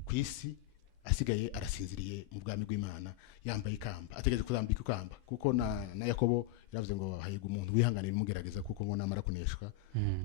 ku isi asigaye arasinziriye mu bwami bw'Imana yambaye ikamba ategereje kuzambika ikamba kuko na Yakobo yaravuze ngo hayiga umuntu wihanganira umugerageza kuko ngo namara kuneshwa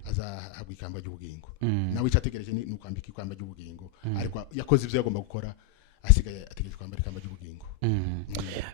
azahabwa ikamba ry'ubugingo nawe icyategereje ni ukwambika ikamba ry'ubugingo ariko yakoze ibyo yagomba gukora asigaye ategereje kwambara ikamba ry'ubugingo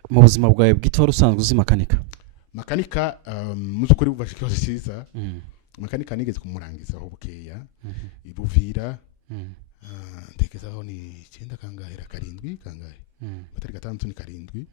mu buzima bwawe bw'ito rusanzwe uzi Makanika muzukuri bufashe ikibazo cyiza Makanika nigeze kumurangiza aho bukeya ibuvira ntekezaho ni 9 kangahera 7 kangahe batari 6 ni 7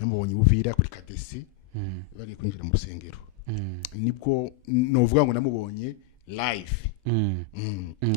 namubonye buvira kuri Kadesi bagiye kwinjira mu rusengero nibwo novuga ngo namubonye live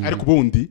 ariko ubundi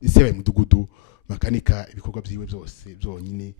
isebaye mudugudu Makanika ibikorwa byiwe byose byonyine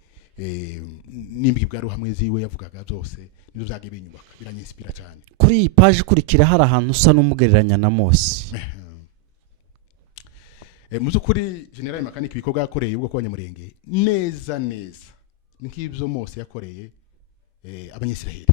nimbwi bwa ruhamwe ziwe yavugaga byose nibyo byagiye binyubaka biranyinspira cyane kuri iyi page kurikira hari ahantu usa n'umugereranya na Mose muzukuri General Makanika ibikorwa yakoreye ubwo kw'abanyamurenge neza nk'ibyo Mose yakoreye abanyisiraheli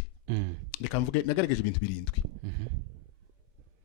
reka mvuge nagaragaje ibintu 7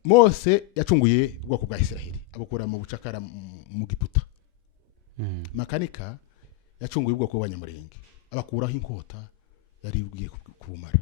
Mose yacunguye ubwoko bwa Isiraheli abukura mu bucakara mu Giputa Makanika yacunguye ubwoko bw'abanyamurenge abakuraho inkota yari ugiye kubumara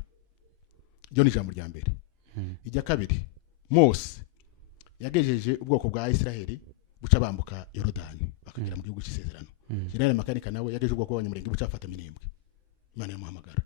ryo ni ijambo rya mbere ijya kabiri Mose yagejeje ubwoko bwa Isiraheli buca bambuka Yorodani bakagera mu gihugu cy'isezerano General Makanika nawe yagejeje ubwoko bw'abanyamurenge buca afata minembwe Imana yamuhamagara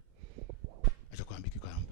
aje kwambika ikamba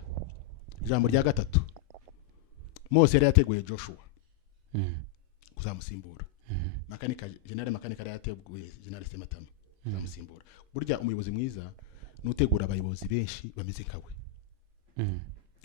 ijambo rya gatatu Mose yari yateguye Joshua kuzamusimbura General Makanika yari yateguye General Sematama kuzamusimbura burya umuyobozi mwiza nutegura abayobozi benshi bameze nkawe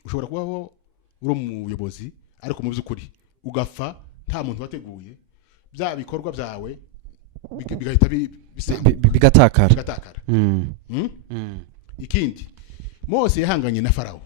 ushobora kubaho uri umuyobozi ariko mu by'ukuri ugafa nta muntu wateguye bya bikorwa byawe bigahita bigatakara ikindi Mose yahanganye na Farao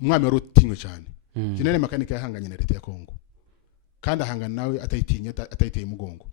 umwami wari utinywe cyane General Makanika yahanganye na leta ya Kongo kandi ahangana nawe atayiteye umugongo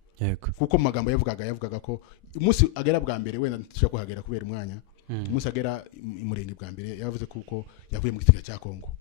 kuko mu magambo yavugaga ko umunsi agera bwa mbere wenda ntisha kuhagera kubera umwanya umunsi agera imurenge bwa mbere yavuze kuko yavuye mu gitiga cya Kongo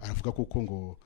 aravuga kuko ngo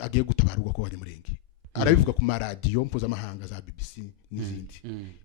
agiye gutabarwa ko bari murenge arabivuga ku maradiyo mpuzamahanga za BBC n'izindi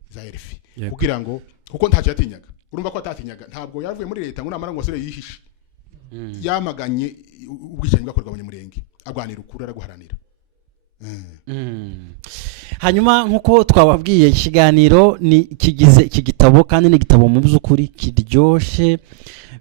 za RFI kugira ngo kuko ntacyo yatinyaga urumva ko atatinyaga ntabwo yavuye muri leta ngo namara ngo asore yihishe yamaganye ubwicanyi bwakorwa abanyamurenge agwanira ukuri araguharanira hanyuma nkuko twababwiye ikiganiro ni kigize iki gitabo kandi ni gitabo mu by'ukuri kiryoshe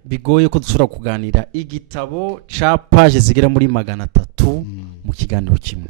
bigoye ko dusura kuganira igitabo ca page zigera muri 300 mu kiganiro kimwe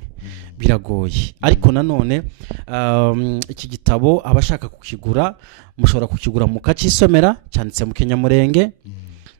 biragoye ariko nanone iki gitabo abashaka kukigura mushobora kukigura mu kacisomera cyanditse mu Kenyamurenge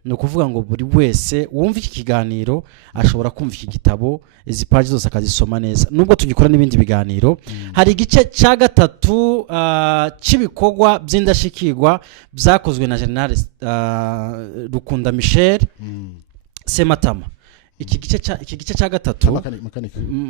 ni ukuvuga ngo buri wese wumva iki kiganiro ashobora kumva iki gitabo izi paji zose akazisoma neza nubwo tugikora n'ibindi biganiro hari igice cya gatatu cy'ibikorwa by'indashikirwa byakozwe na General Rukunda Michel Sematama iki gice cya gatatu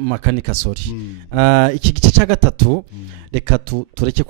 makanika sorry iki gice cya gatatu reka tureke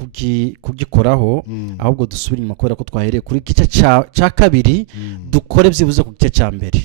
kugikoraho ahubwo dusubire inyuma kubera ko twahereye kuri gice cya kabiri dukore byibuze ku gice cya mbere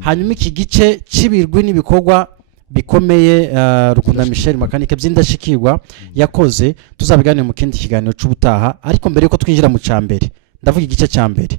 hanyuma iki gice cy'ibirwi n'ibikorwa bikomeye Rukunda Michel makanika by'indashikirwa yakoze tuzabiganira mu kindi kiganiro cy'ubutaha ariko mbere yuko twinjira mu cya mbere ndavuga igice cya mbere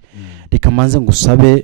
reka manze ngusabe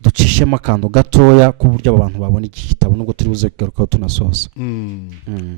ducishemo akantu gatoya ku buryo abantu babona iki gitabo nubwo turi buze kugarukaho tunasoza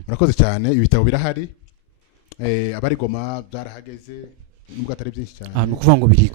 murakoze cyane ibitabo birahari abari Goma byarahageze nubwo atari byinshi cyane ni ukuvuga ngo biri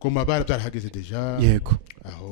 Goma byarahageze deja yego aho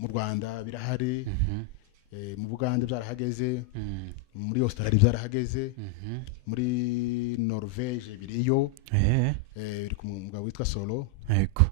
mu Rwanda birahari mu Bugande byarahageze muri Australia byarahageze muri Norvège biriyo biri ku mugabo witwa Solo yego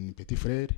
ni Petit Frère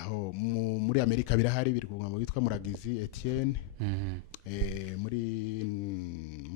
aho muri Amerika birahari biri ku mugabo witwa Muragizi Etienne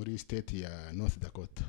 muri state ya North Dakota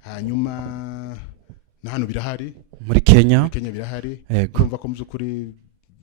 hanyuma na hano birahari muri Kenya birahari kumva ko muzukuri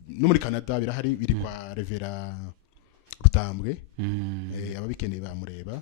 no muri Canada birahari biri kwa Revera Rutambwe ababikeneye bamureba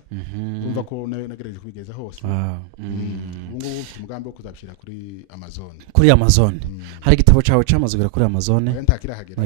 urumva ko nagerageje kubigeza hose ubungu umugambi wo kuzabishira kuri Amazon hari igitabo cyawe cyamazugura kuri Amazon ntakirahagera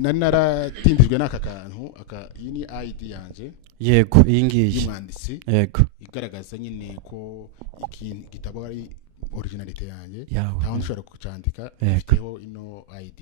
nari naratindijwe n'aka kantu iyi ni ID yanje yego iyi ngiyi y'umwanditsi yego igaragaza nyine ko iki gitabo ari originalite yanjye yawe ntaho nshobora kucandika ifiteho ino ID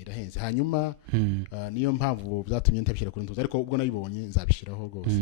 irahenze hanyuma niyo mpamvu byatumye ntabishyira kuri ntuza ariko ubwo nayibonye nzabishyiraho rwose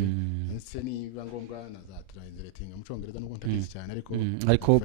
ese niba ngombwa nazatranslatinga mu Cyongereza nubwo ntabizi cyane ariko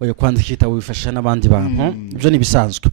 oyo kwandika igitabo bifasha n'abandi bantu ibyo ni bisanzwe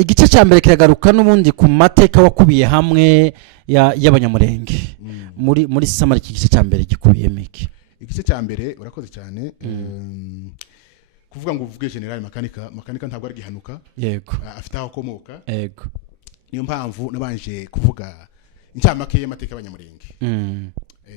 igice cya mbere kiragaruka n'ubundi ku mateka wakubiye hamwe y'abanyamurenge muri samari iki gice cya mbere gikubiyemo iki igice cya mbere urakoze cyane kuvuga ngo uvuge General makanika ntabwo ari gihanuka yego afite aho akomoka yego niyo mpamvu nabanje kuvuga incamake y'amateka y'abanyamurenge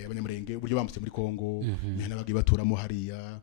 abanyamurenge uburyo bambutse muri Kongo n'aho bagiye baturamo hariya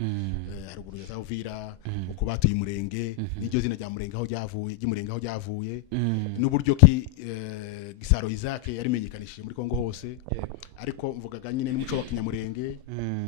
haruguru ya Uvira uko batuye umurenge n'iryo zina rya murenge aho ryavuye n'uburyo ki Gisaro Isaac yarimenyekanishije muri Kongo hose ariko mvugaga nyine n'umuco wa kinyamurenge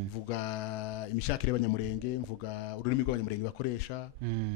mvuga imishakire y'abanyamurenge mvuga ururimi rw'abanyamurenge bakoresha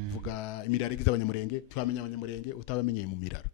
mvuga imirare igize abanyamurenge twamenya abanyamurenge utabamenyeye mu mirara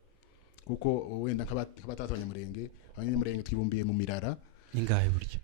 kuko wenda nk'abatatu abanyamurenge twibumbiye mu mirara ingahe buryo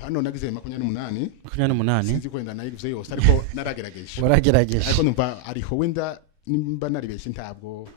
hano nagize 28 sinzi kwenda nayivuze yose ariko naragerageje ariko numva ariho wenda nimba naribeshye ntabwo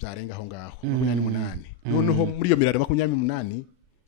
byarenga aho ngaho 28 noneho muri iyo mirara 28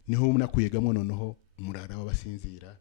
niho munakuyegamo noneho umurara w'abasinzira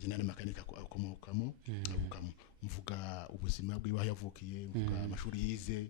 General makanika akomokamo mvuga ubuzima bw'iwaho yavukiye mvuga amashuri yize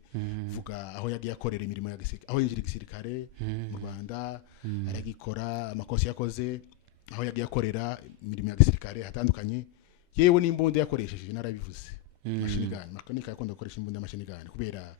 mvuga aho yagiye akorera imirimo ya gisirikare aho yinjira gisirikare mu Rwanda aragikora amakosi yakoze aho yagiye akorera imirimo ya gisirikare hatandukanye yewe n'imbunda yakoresheje narabivuze machine gun makanika yakunda gukoresha imbunda machine gun kubera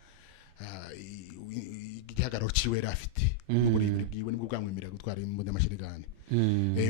igihagararo ciwe rafite uburebure bwiwe nibwo bwamwemerera gutwara imbunda machine gun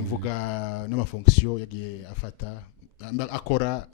mvuga n'amafonction yagiye afata akora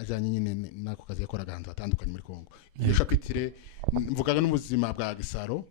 ajanye nyine nako kazi yakoraga ahantu hatandukanye muri Kongo iyo chapitre mvugaga n'ubuzima bwa Gisaro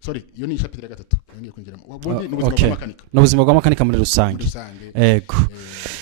sorry iyo ni chapitre ya 3 ngiye kwinjiramo ubundi n'ubuzima bwa makanika n'ubuzima bwa makanika muri rusange yego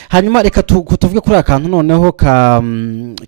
hanyuma reka tuvuge kuri akantu noneho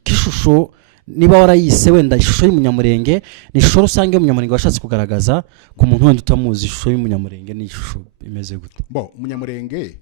kishusho niba warayise wenda ishusho y'umunyamurenge ni ishusho rusange y'umunyamurenge washatse kugaragaza ku muntu wenda utamuzi ishusho y'umunyamurenge ni ishusho imeze gute umunyamurenge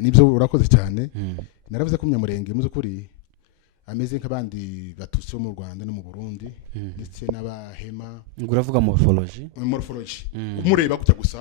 nibyo urakoze cyane naravuze ko umunyamurenge muzi ukuri ameze nk'abandi batutsi bo mu Rwanda no mu Burundi ndetse n'abahema ngo uravuga morphology umureba kujya gusa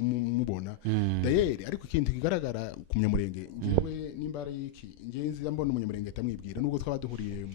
mubona dayeri ariko ikindi kigaragara ku munyamurenge ngewe nimba ari iki ngenzi mbona umunyamurenge tamwibwira nubwo twaba duhuriye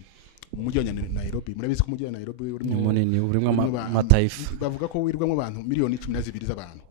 mu mujyi wa Nairobi murabizi ko umujyi wa Nairobi urimo amataifa bavuga ko wirwamo abantu miliyoni 12 z'abantu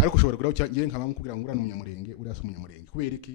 ariko ushobora kugura ngiye nkaba nkubwira ngo urana umunyamurenge urasa umunyamurenge kubera iki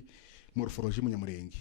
morphology y'umunyamurenge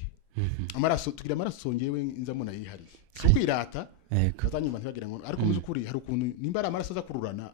amaraso tugira amaraso ngewe nzamuna yihariye si kwirata Yego. bazanyuma ntibagira ngo ariko muzi ukuri hari ukuntu nimba ari amaraso aza kururana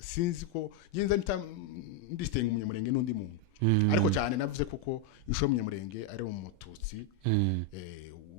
sinzi ko ngenza ndistenga umunyamurenge n'undi muntu ariko cyane navuze kuko isho umunyamurenge ari umututsi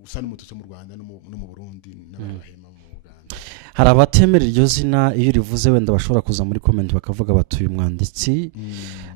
usa n'umututsi mu Rwanda no mu Burundi n'abahema mu Uganda. Hari abatemera iryo zina iyo rivuze wenda bashobora kuza muri comment bakavuga batuye umwanditsi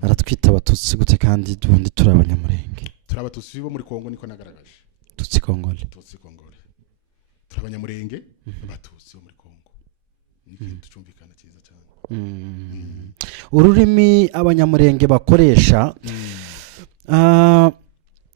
aratwita abatutsi gute kandi dundi turi abanyamurenge. Turi abatutsi bo muri Kongo niko nagaragaje. Tutsi Kongole. Tutsi Kongole. Turi abanyamurenge abatutsi bo muri Kongo. Ni tucumvikana cyiza cyane. Ururimi abanyamurenge bakoresha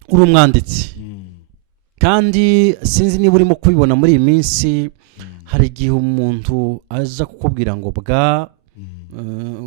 uri umwanditsi kandi sinzi niba urimo kubibona muri iyi minsi hari igihe umuntu aza kukubwira ngo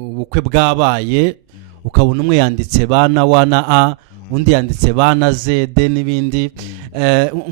ubukwe bwabaye ukabona umwe yanditse bana wana a undi yanditse bana z d n'ibindi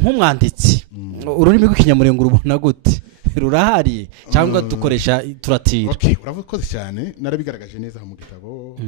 nk'umwanditsi ururimi rw'ikinyamurenge urubona gute rurahari cyangwa dukoresha turatira? Okay, uravuze cyane narabigaragaje neza mu gitabo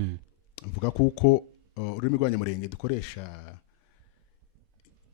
mvuga kuko ururimi rw'abanyamurenge dukoresha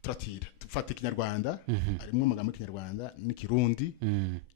turatira dufata ikinyarwanda harimo amagambo y'ikinyarwanda n'ikirundi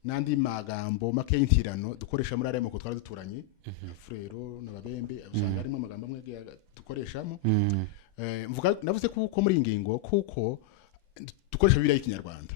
n'andi magambo make y'intirano dukoresha muri aremo ko twari duturanye Frero n'ababembe usanga harimo amagambo amwe dukoreshamo mvuga navuze kuko muri ingingo kuko dukoresha Bibiliya y'ikinyarwanda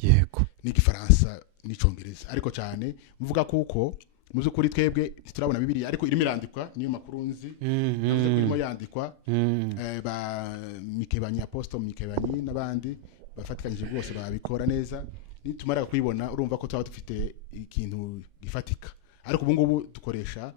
yego n'igifaransa n'icyongereza ariko cyane mvuga kuko muzi kuri twebwe turabona Bibiliya ariko irimo irandikwa niyo makuru nzi navuze ko irimo yandikwa ba Mikebanyi Apostle Mikebanyi n'abandi bafatikanyije rwose babikora neza nitumara kuyibona urumva ko twaba dufite ikintu gifatika ariko ubu ngubu dukoresha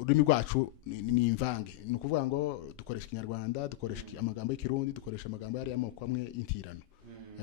ururimi rwacu ni imvange ni ukuvuga ngo dukoresha ikinyarwanda dukoresha amagambo y'ikirundi dukoresha amagambo yari amoko amwe y'intirano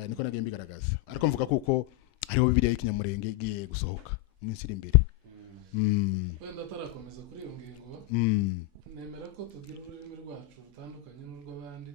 niko nagiye mbigaragaza ariko mvuga kuko hariho Bibiliya y'ikinyamurenge igiye gusohoka mu minsi iri imbere. Wenda tarakomeza kuri iyo ngingo nemera ko tugira ururimi rwacu rutandukanye n'urw'abandi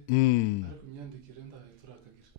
ariko imyandikire ndahe turakagira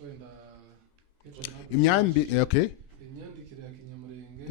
wenda imyandikire ya kinyamurenge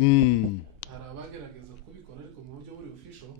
hari abagerageza kubikora ariko mu buryo buri official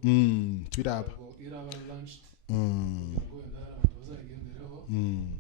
twiraba iraba launched ngo wenda hari abantu bazayigenderaho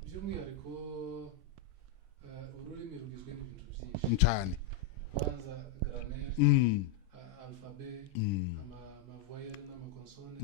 by'umwihariko ururimi rugizwe n'ibintu byinshi cyane banza grammaire alphabet amavoyelle n'amakonsone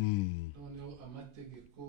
noneho amategeko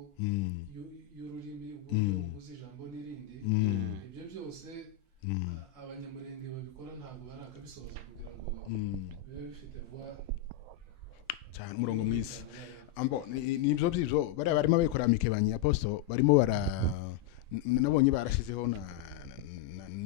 y'ururimi uburyo uzi ijambo n'irindi ibyo byose abanyamurenge babikora ntabwo barakabisoza kugira ngo bibe bifite voix cyane umurongo mwiza nibyo by'ibyo bariya barimo babikora Mikebanyi Apostle barimo nabonye barashizeho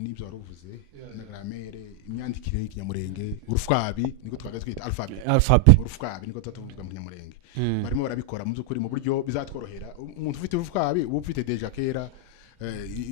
n'ibyo waruvuze na grammaire imyandikire y'ikinyamurenge urufwabi niko twagaze twita alphabet urufwabi niko tuvuga mu kinyamurenge barimo barabikora mu by'ukuri mu buryo bizatworohera umuntu ufite urufwabi uba ufite deja kera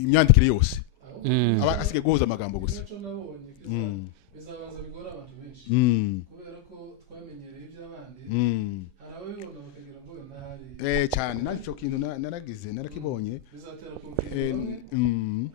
imyandikire yose aba asige guhuza amagambo gusa bizabanza bigora abantu benshi kubera ko twamenyereye iby'abandi hari ababibona bakagira ngo ndahari cyane nacyo kintu narakibonye bizatera kumvira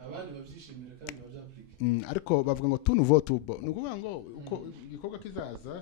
abandi babyishimira kandi babyaplike ariko bavuga ngo tu nouveau tubo nukuvuga ngo uko igikorwa kizaza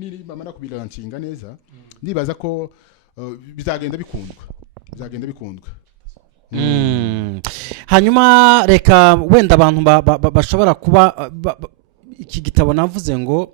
niri bamara kubilanchinga neza ndibaza ko bizagenda bikundwa hanyuma reka wenda abantu bashobora kuba iki gitabo navuze ngo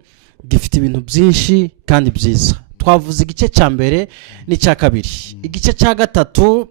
gifite ibintu byinshi kandi byiza twavuze igice cya mbere n'icya kabiri igice cya gatatu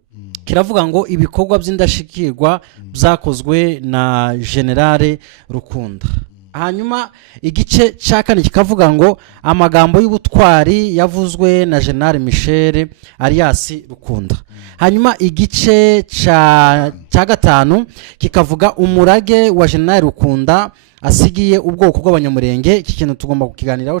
kiravuga ngo ibikorwa by'indashikirwa byakozwe na Generale Rukunda hanyuma igice cya kane kikavuga ngo amagambo y'ubutwari yavuzwe na General Michel alias Rukunda hanyuma igice cya gatanu kikavuga umurage wa General Rukunda asigiye ubwoko bw'abanyamurenge iki kintu tugomba kukiganiraho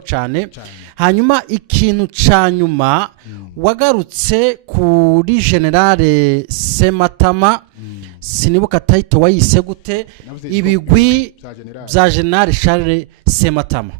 cyane hanyuma ikintu cya nyuma wagarutse kuri Generale Sematama sinibuka title wayise gute ibigwi bya Generale Charles Sematama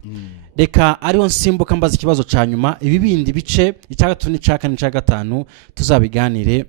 reka ariho nsimbuka mbaza ikibazo cya nyuma ibi bindi bice icya gatatu n'icya kane n'icya gatanu tuzabiganire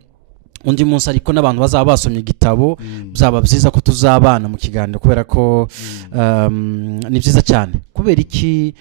undi munsi ariko n'abantu bazaba basomye igitabo byaba byiza ko tuzabana mu kiganiro kubera ko ni byiza cyane kubera iki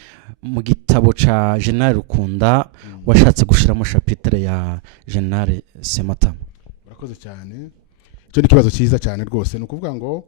mu gitabo ca General Rukunda washatse gushiramo chapitre ya General Sematama. Urakoze cyane cyo ni kibazo cyiza cyane rwose ni ukuvuga ngo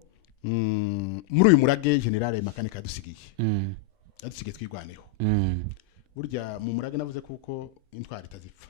muri uyu murage generale makanika yadusigiye twigwaneho burya mu murage navuze kuko intwari itazipfa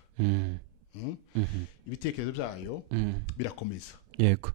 ibitekerezo byayo birakomeza yego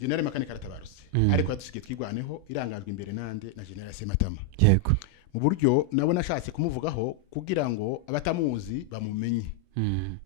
generale makanika aratabarutse ariko yadusigiye twigwaneho irangajwe imbere nande na generale Sematama yego mu buryo nabo nashatse kumuvugaho kugira ngo abatamuzi bamumenye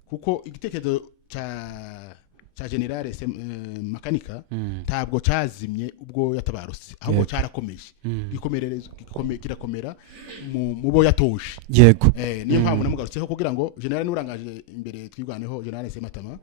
kuko igitekerezo cha generale makanika ntabwo cyazimye ubwo yatabarutse ahubwo cyarakomeje kirakomera mu bo yatoje yego niyo mpamvu namugarutseho kugira ngo generale nurangaje imbere twigwaneho generale Sematama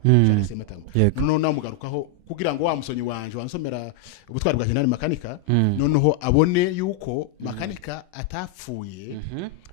noneho namugarukaho kugira ngo wamusonyi wanje wansomera ubutwari bwa generale makanika noneho abone yuko makanika atapfuye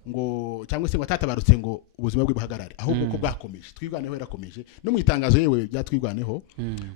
ngo cyangwa se ngo atatabarutse ngo ubuzima bwe buhagarare ahubwo ko bwakomeje twigwaneho yarakomeje no mu itangazo yewe byatwigwaneho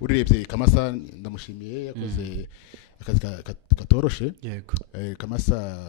urebye Kamasa ndamushimiye yakoze akazi katoroshe yego Kamasa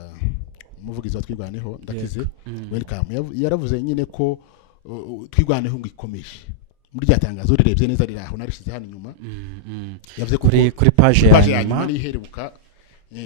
umuvugizi wa twigwaneho ndakize welcome yaravuze nyine ko twigwaneho ngo ikomeje muri rya tangazo urebye neza riraho narishize hano inyuma yavuze ko kuri page ya nyuma riheruka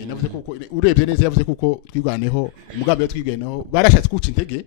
navuze ko urebye neza yavuze kuko twigwaneho umugambi wa twigwaneho barashatse kuca intege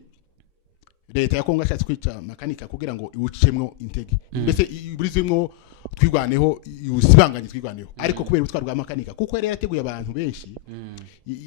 leta ya Kongo ashatse kwica makanika kugira ngo iwucemwo intege mbese iburizwemo twigwaneho usibanganye twigwaneho ariko kubera ubutwari bwa makanika kuko yari yarateguye abantu benshi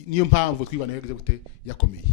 niyo mpamvu twigwaneho yageze gute yakomeye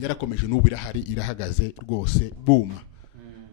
yarakomeje n'ubu irahari irahagaze rwose buma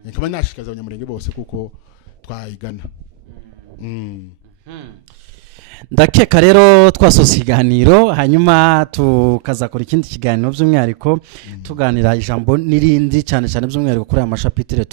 nkaba nashikaza abanyamurenge bose kuko twayigana ndakeka rero twasoza ikiganiro hanyuma tukazakora ikindi kiganiro by'umwihariko tuganira ijambo n'irindi cyane cyane by'umwihariko kuri aya mashapitire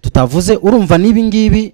tutavuze urumva nibi ngibi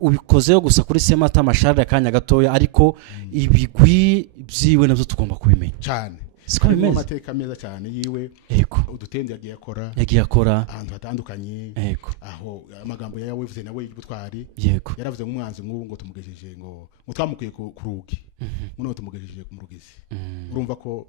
ubikozeho gusa kuri Sematama Charles akanya gatoya ariko ibigwi byiwe nabyo tugomba kubimenya cyane siko bimeze amateka meza cyane yiwe udutende yagiye akora ahantu hatandukanye aho amagambo yawe yavuze nawe y'ubutwari yaravuze nk'umwanzi nk'ubu ngo tumugejeje ngo twamukuye ku rugi none tumugejeje ku murugizi urumva ko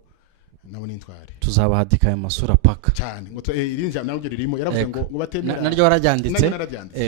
nabo n'intwari tuzabahadika aya masura paka cyane ngo irinja nawe ririmo yaravuze ngo batemera naryo warajyanditse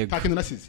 ntakintu nasize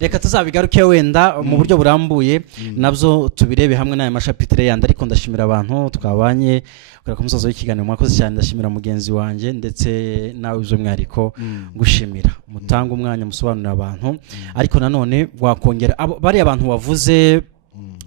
reka tuzabigaruke wenda mu buryo burambuye nabyo tubirebe hamwe n'aya mashapitire yandi ariko ndashimira abantu twabanye kugera ku musozo w'ikiganiro mwakoze cyane ndashimira mugenzi wanjye ndetse nawe by'umwihariko gushimira mutanga umwanya musobanurira abantu ariko nanone wakongera bari abantu wavuze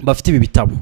bafite ibi bitabo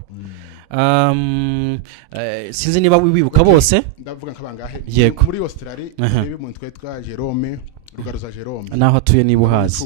sinzi niba wibuka bose ndavuga nk'abangahe yego muri Australia rebe mu twetwa Jerome Rugaruza Jerome naho atuye niba uhazi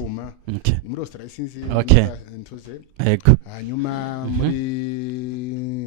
muri Australia sinzi ntuze yego hanyuma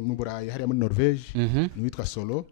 mu Burayi hariya muri Norvege witwa Solo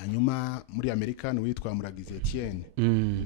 hanyuma muri Amerika witwa Muragize Etienne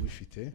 wifite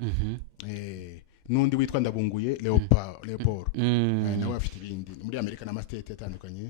nundi witwa Ndabunguye Leopold nawe afite ibindi muri Amerika na state atandukanye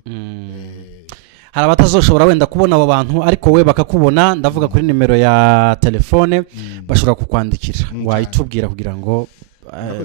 hari abatazoshobora wenda kubona abo bantu ariko we bakakubona ndavuga kuri nimero ya telefone bashobora kukwandikira wayitubwira kugira ngo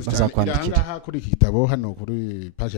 bazakwandikira aha kuri iki gitabo hano kuri page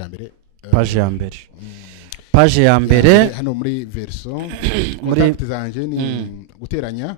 ya mbere hano muri version contact zanje ni guteranya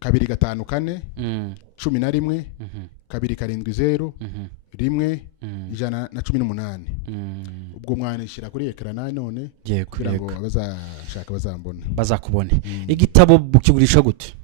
254 11 270 118 ubwo mwanishira kuri ekran none kugira ngo abazashaka bazakubone igitabo bukigurisha gute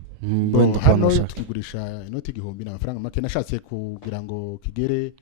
hano twigurisha inoti 1000 n'amafaranga make nashatse kugira ngo kigere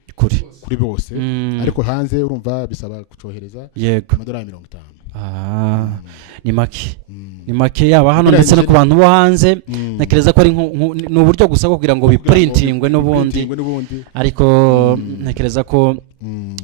kuri bose ariko hanze urumva bisaba kucohereza $50 ni make yaba hano ndetse no ku bantu bo hanze ntekereza ko ari n'uburyo gusa kugira ngo biprintingwe n'ubundi ariko ntekereza ko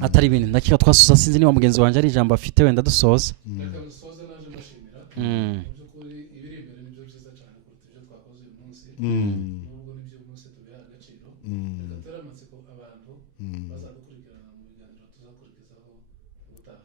atari ibintu ndakeka twasusa sinzi niba mugenzi wanjye ari ijambo afite wenda dusoza nubwo nibyo umunsi tubiha agaciro reka turamatsiko abantu bazadukurikirana mu biganiro tuzakurikizaho ubutaha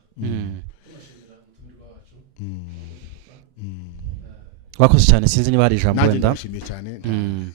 tunashimira umutumirwa wacu wakoze cyane sinzi niba hari ijambo wenda nashimiye cyane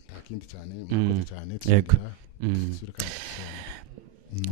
nta kindi cyane mwakoze cyane yego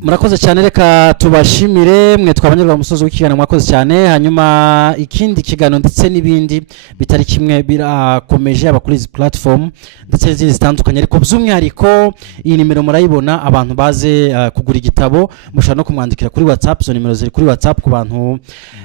murakoze cyane reka tubashimire mwe twabanyurwa musozo w'ikiganiro mwakoze cyane hanyuma ikindi kiganiro ndetse n'ibindi bitari kimwe birakomeje aba kuri izi platform ndetse n'izindi zitandukanye ariko by'umwihariko iyi nimero murayibona abantu baze kugura igitabo mushobora no kumwandikira kuri WhatsApp zo nimero ziri kuri WhatsApp ku bantu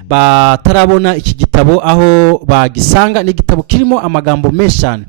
batarabona iki gitabo aho bagisanga ni igitabo kirimo amagambo menshi cyane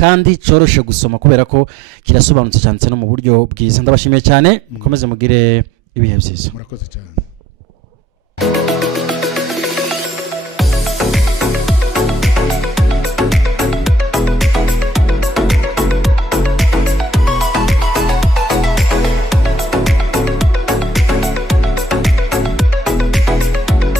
kandi coroshe gusoma kubera ko kirasobanutse cyane no mu buryo bwiza ndabashimiye cyane mukomeze mugire ibihe byiza murakoze cyane